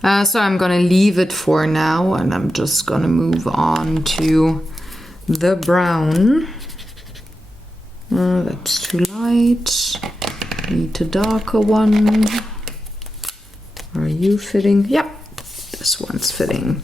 So I'm gonna leave it for now, and I'm just gonna move on to the brown. That's too light. Need a darker one. Are you fitting? Yep, this one's fitting.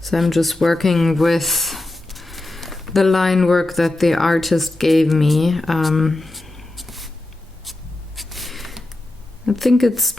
So I'm just working with the line work that the artist gave me. I think it's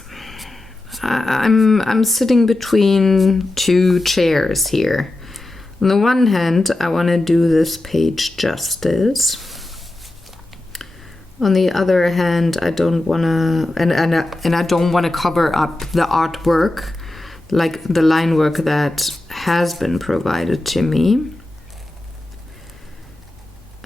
I'm sitting between two chairs here. On the one hand, I want to do this page justice. On the other hand, I don't want to, and I don't want to cover up the artwork, like the line work that has been provided to me.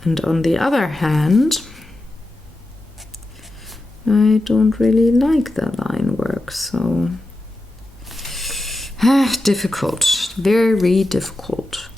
And on the other hand, I don't really like the line work, so difficult, very difficult.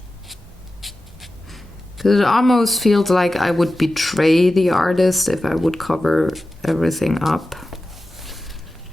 Because it almost feels like I would betray the artist if I would cover everything up.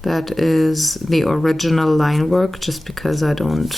That is the original line work, just because I don't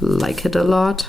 like it a lot.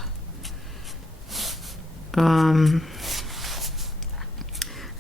I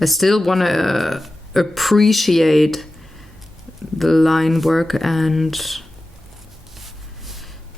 still want to appreciate the line work and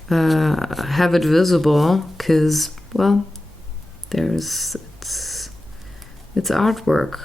have it visible, because, well, it's artwork,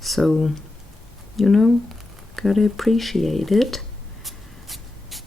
so, you know, gotta appreciate it.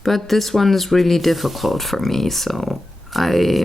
But this one is really difficult for me, so I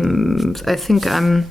think I'm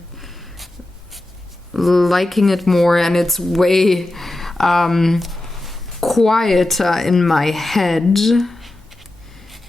liking it more, and it's way quieter in my head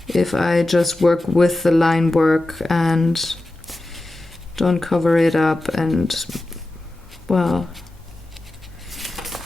if I just work with the line work and don't cover it up and, well,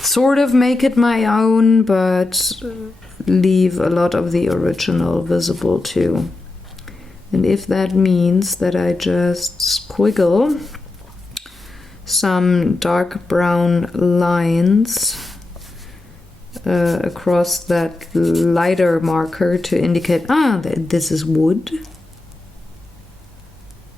sort of make it my own, but leave a lot of the original visible too. And if that means that I just squiggle some dark brown lines across that lighter marker to indicate, that this is wood,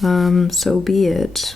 so be it.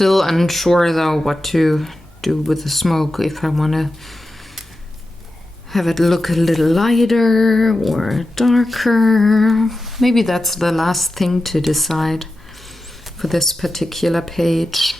Still unsure though what to do with the smoke, if I want to have it look a little lighter or darker. Maybe that's the last thing to decide for this particular page.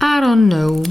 I don't know.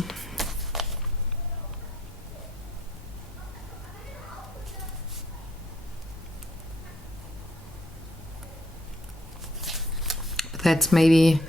That's maybe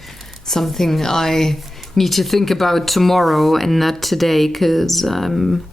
something I need to think about tomorrow and not today, because I'm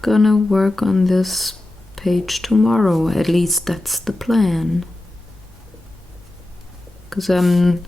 gonna work on this page tomorrow. At least that's the plan. Because I'm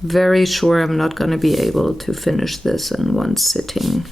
very sure I'm not gonna be able to finish this in one sitting.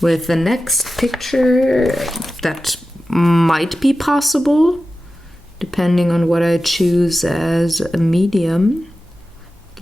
With the next picture, that might be possible, depending on what I choose as a medium,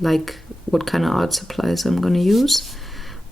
like what kind of art supplies I'm going to use.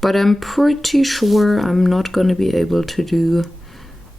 But I'm pretty sure I'm not going to be able to do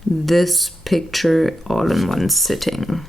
this picture all in one sitting.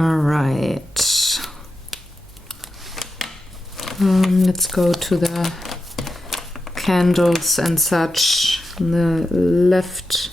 All right. Let's go to the candles and such. On the left,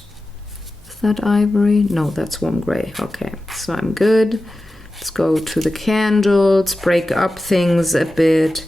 is that ivory? No, that's warm gray. Okay, so I'm good. Let's go to the candles, break up things a bit,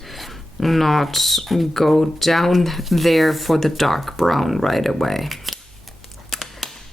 not go down there for the dark brown right away.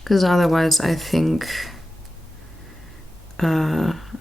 Because otherwise I think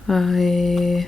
I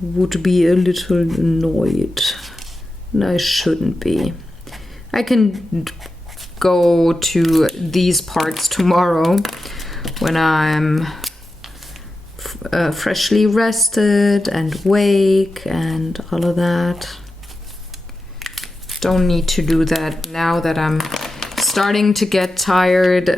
would be a little annoyed, and I shouldn't be. I can go to these parts tomorrow when I'm freshly rested and awake and all of that. Don't need to do that now that I'm starting to get tired,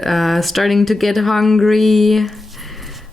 starting to get hungry.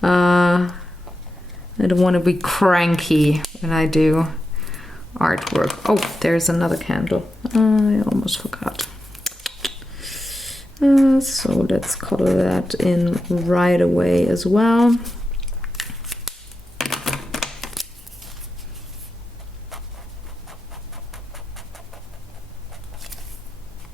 I don't want to be cranky when I do artwork. Oh, there's another candle. I almost forgot. So let's color that in right away as well.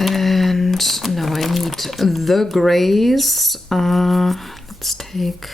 And now I need the grays. Let's take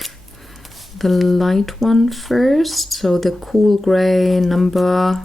the light one first. So the cool gray, number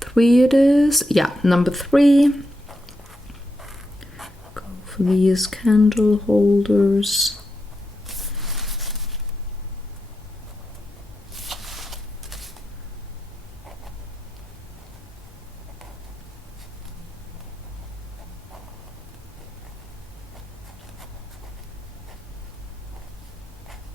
3 it is. Yeah, number 3. Go for these candle holders.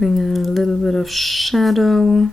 Bring in a little bit of shadow.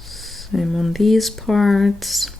Same on these parts.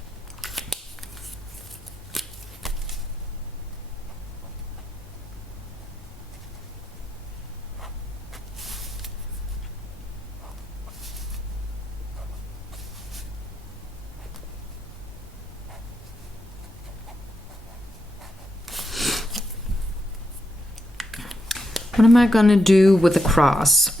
What am I gonna do with the cross?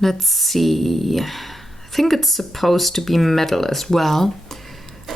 Let's see. I think it's supposed to be metal as well.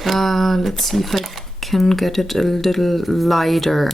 Let's see if I can get it a little lighter.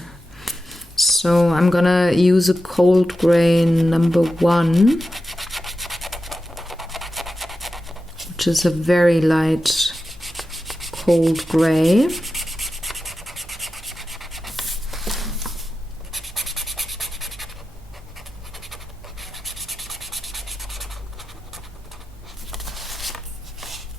So I'm gonna use a cold gray number 1, which is a very light cold gray.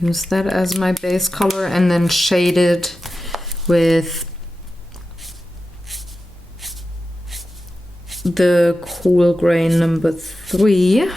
Use that as my base color and then shade it with the cool gray number 3,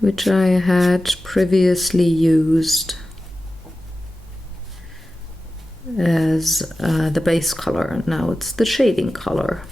which I had previously used as the base color. Now it's the shading color.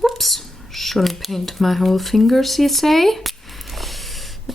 Whoops, shouldn't paint my whole fingers, you say?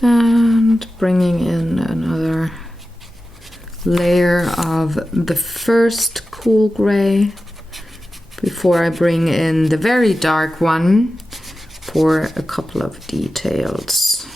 And bringing in another layer of the first cool gray before I bring in the very dark one for a couple of details.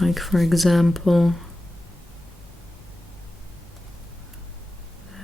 Like, for example,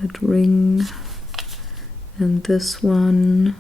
that ring and this one.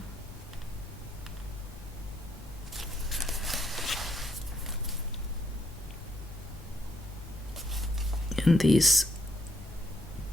And these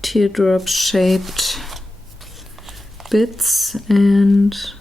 teardrop shaped bits and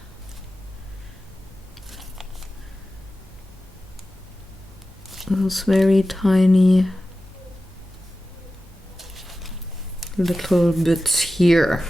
those very tiny little bits here.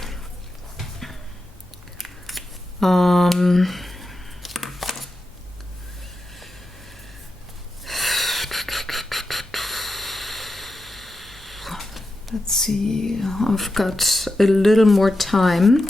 Let's see, I've got a little more time,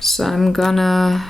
so I'm gonna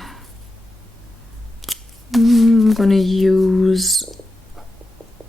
use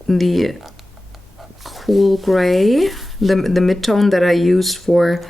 the cool gray, the mid-tone that I used for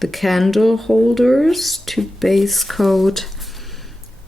the candle holders, to base coat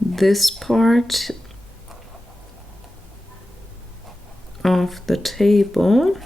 this part of the table.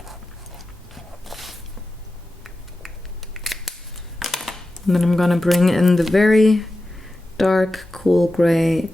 And then I'm gonna bring in the very dark cool gray,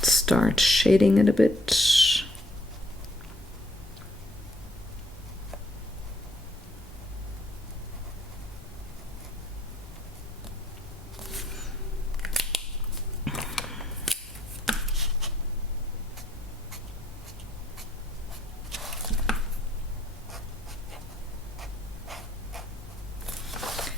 start shading it a bit.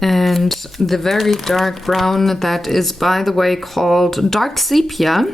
And the very dark brown, that is, by the way, called dark sepia,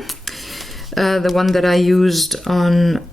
the one that I used on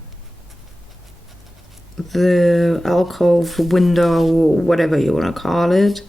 the alcove window, whatever you want to call it,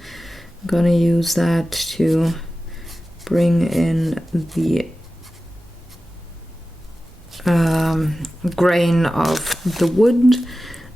I'm gonna use that to bring in the grain of the wood,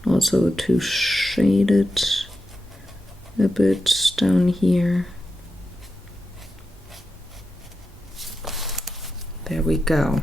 also to shade it a bit down here. There we go.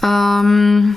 I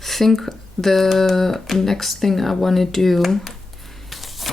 think the next thing I want to do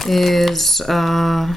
is I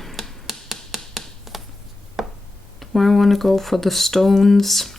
want to go for the stones.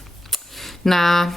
Nah,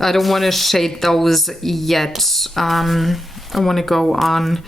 I don't want to shade those yet. I want to go on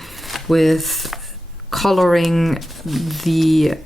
with coloring the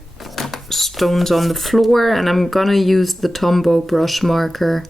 stones on the floor, and I'm gonna use the Tombow brush marker,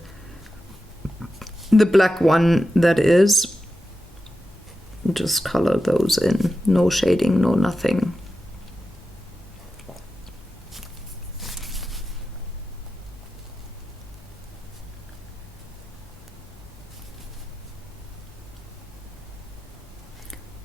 the black one that is. Just color those in, no shading, no nothing.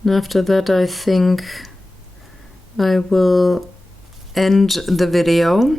And after that, I think I will end the video,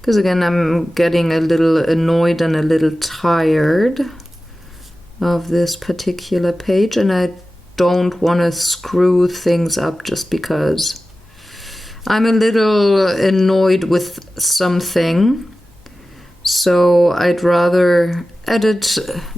because again I'm getting a little annoyed and a little tired of this particular page, and I don't want to screw things up just because I'm a little annoyed with something. So I'd rather edit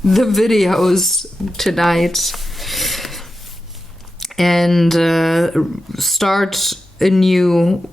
the videos tonight and start anew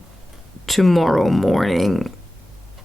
tomorrow morning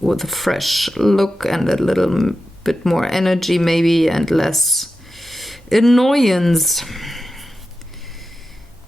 with a fresh look and a little bit more energy maybe, and less annoyance.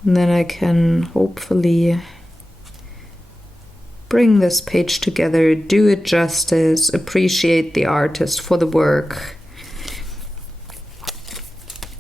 And then I can hopefully bring this page together, do it justice, appreciate the artist for the work,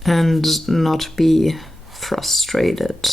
and not be frustrated.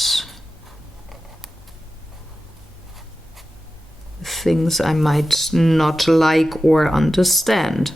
Things I might not like or understand.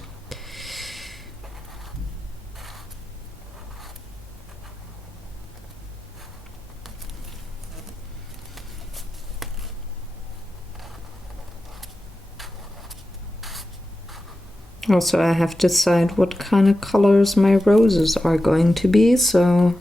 Also, I have to decide what kind of colors my roses are going to be, so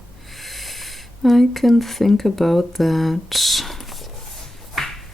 I can think about that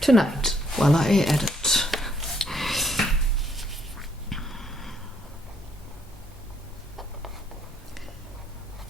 tonight while I edit.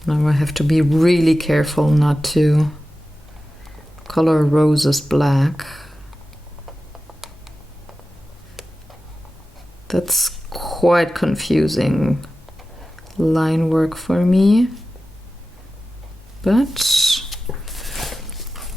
Now I have to be really careful not to color roses black. That's quite confusing line work for me, but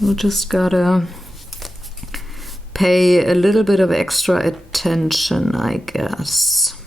we just gotta pay a little bit of extra attention, I guess.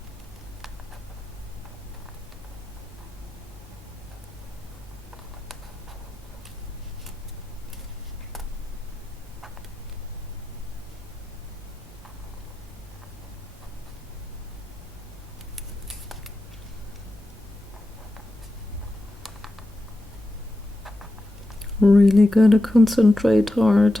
Really gotta concentrate hard.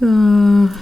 Oh,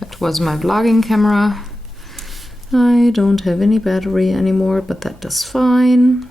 that was my vlogging camera. I don't have any battery anymore, but that is fine,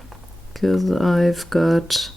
because I've got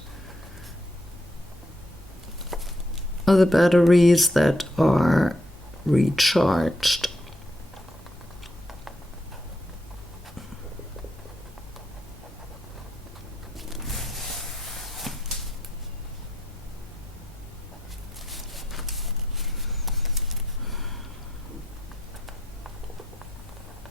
other batteries that are recharged.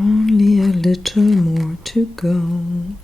Only a little more to go.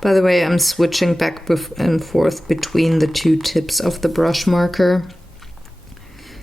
By the way, I'm switching back and forth between the two tips of the brush marker,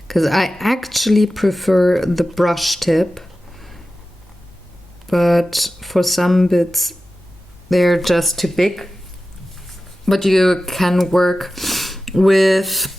because I actually prefer the brush tip, but for some bits they're just too big. But you can work with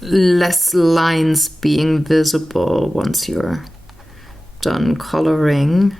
less lines being visible once you're done coloring,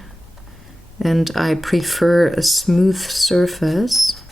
and I prefer a smooth surface.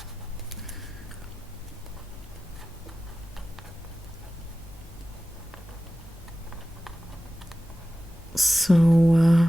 So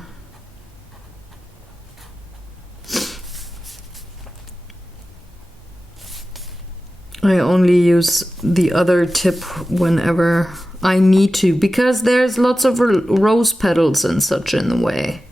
I only use the other tip whenever I need to, because there's lots of rose petals and such in the way.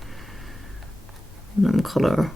And I'm gonna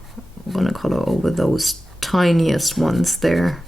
color over those tiniest ones there.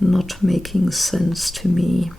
Not making sense to me.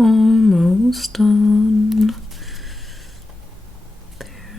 Almost done.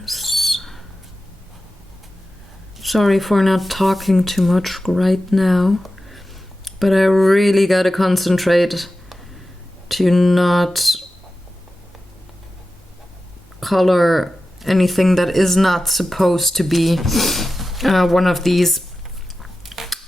Sorry for not talking too much right now, but I really gotta concentrate to not color anything that is not supposed to be one of these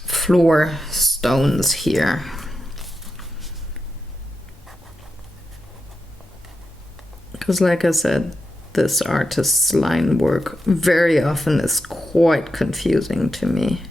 floor stones here. Because like I said, this artist's line work very often is quite confusing to me.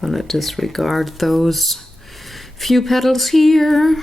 Gonna disregard those few petals here.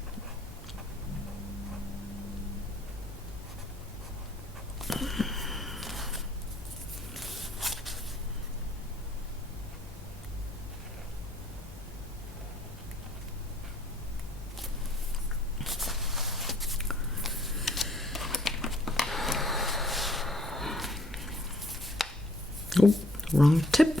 Oh, wrong tip.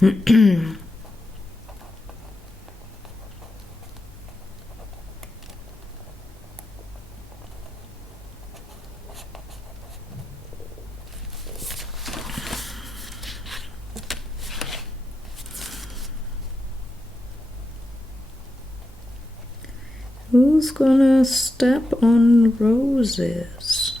Who's gonna step on roses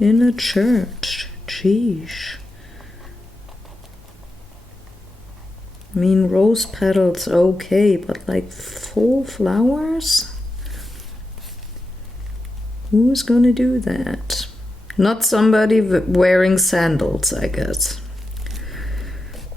in a church? Sheesh. I mean, rose petals, okay, but like full flowers? Who's gonna do that? Not somebody wearing sandals, I guess.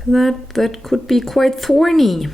That could be quite thorny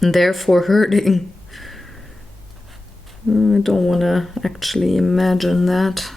and therefore hurting. I don't want to actually imagine that.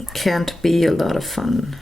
It can't be a lot of fun.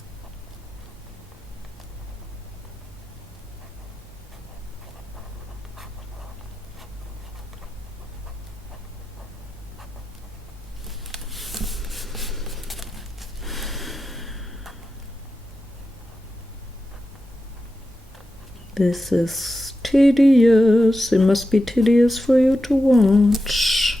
This is tedious. It must be tedious for you to watch.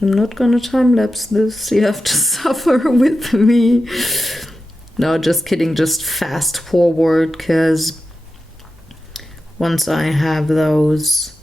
I'm not gonna time-lapse this. You have to suffer with me. No, just kidding. Just fast forward, because once I have those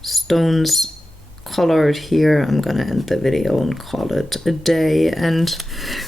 stones colored here, I'm gonna end the video and call it a day and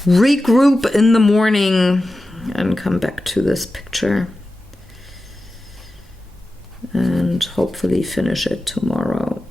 regroup in the morning and come back to this picture and hopefully finish it tomorrow.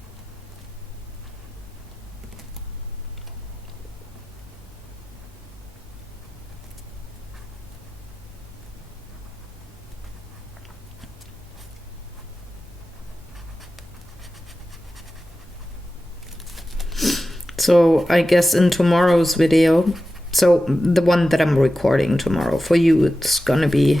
So I guess in tomorrow's video, so the one that I'm recording tomorrow, for you it's gonna be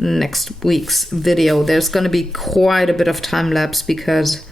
next week's video. There's gonna be quite a bit of time lapse because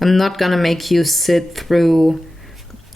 I'm not gonna make you sit through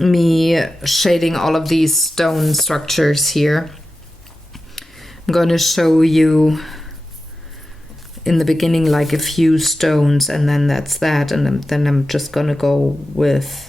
me shading all of these stone structures here. I'm gonna show you in the beginning like a few stones, and then that's that, and then I'm just gonna go with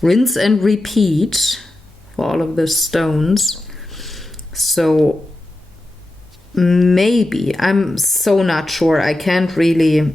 rinse and repeat for all of the stones. So maybe, I'm so not sure, I can't really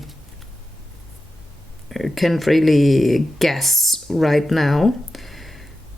guess right now,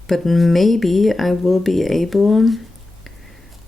but maybe I will be able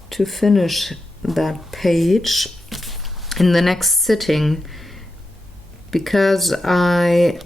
to finish that page in the next sitting, because I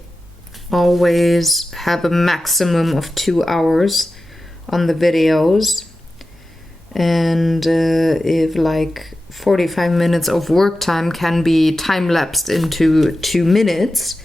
always have a maximum of 2 hours on the videos, and if like 45 minutes of work time can be time-lapsed into 2 minutes,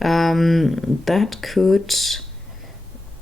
that could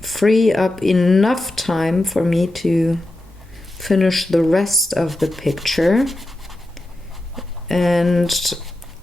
free up enough time for me to finish the rest of the picture and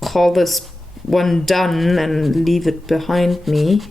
call this one done and leave it behind me.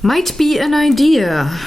Might be an idea.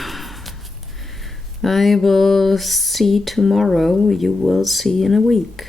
I will see tomorrow. You will see in a week.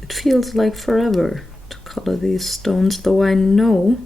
It feels like forever to color these stones, though I know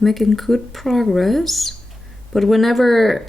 making good progress. But whenever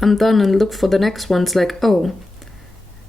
I'm done and look for the next one, it's like, oh,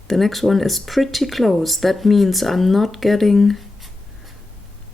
the next one is pretty close. That means I'm not getting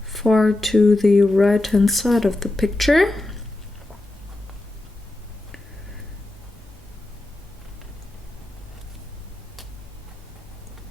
far to the right hand side of the picture.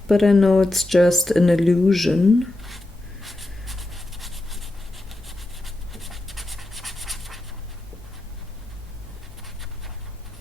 But I know it's just an illusion.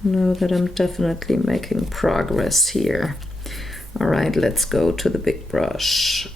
Know that I'm definitely making progress here. All right, let's go to the big brush.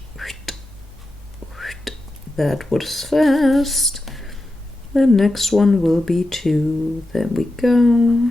That was fast. The next one will be 2. There we go.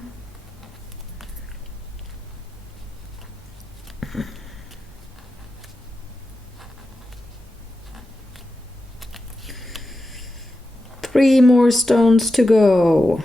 Three more stones to go.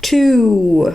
2.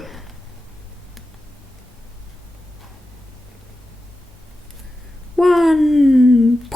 1.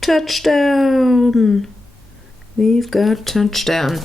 Touchdown. We've got touchdown.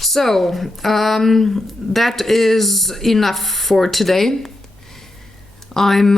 So that is enough for today. I'm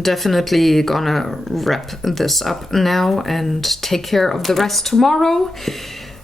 definitely gonna wrap this up now and take care of the rest tomorrow.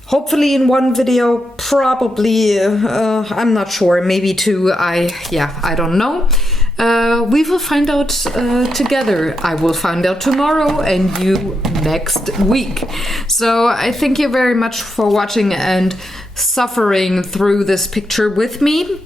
Hopefully in one video, probably, I'm not sure, maybe 2, I don't know. We will find out together. I will find out tomorrow and you next week. So I thank you very much for watching and suffering through this picture with me.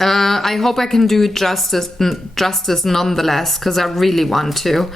I hope I can do justice nonetheless, because I really want to.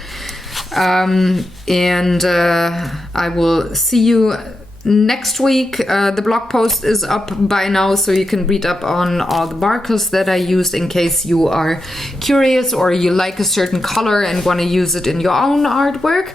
And I will see you next week. The blog post is up by now, so you can read up on all the markers that I used in case you are curious or you like a certain color and want to use it in your own artwork.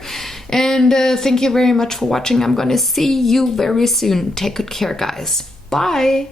And thank you very much for watching. I'm gonna see you very soon. Take good care, guys. Bye.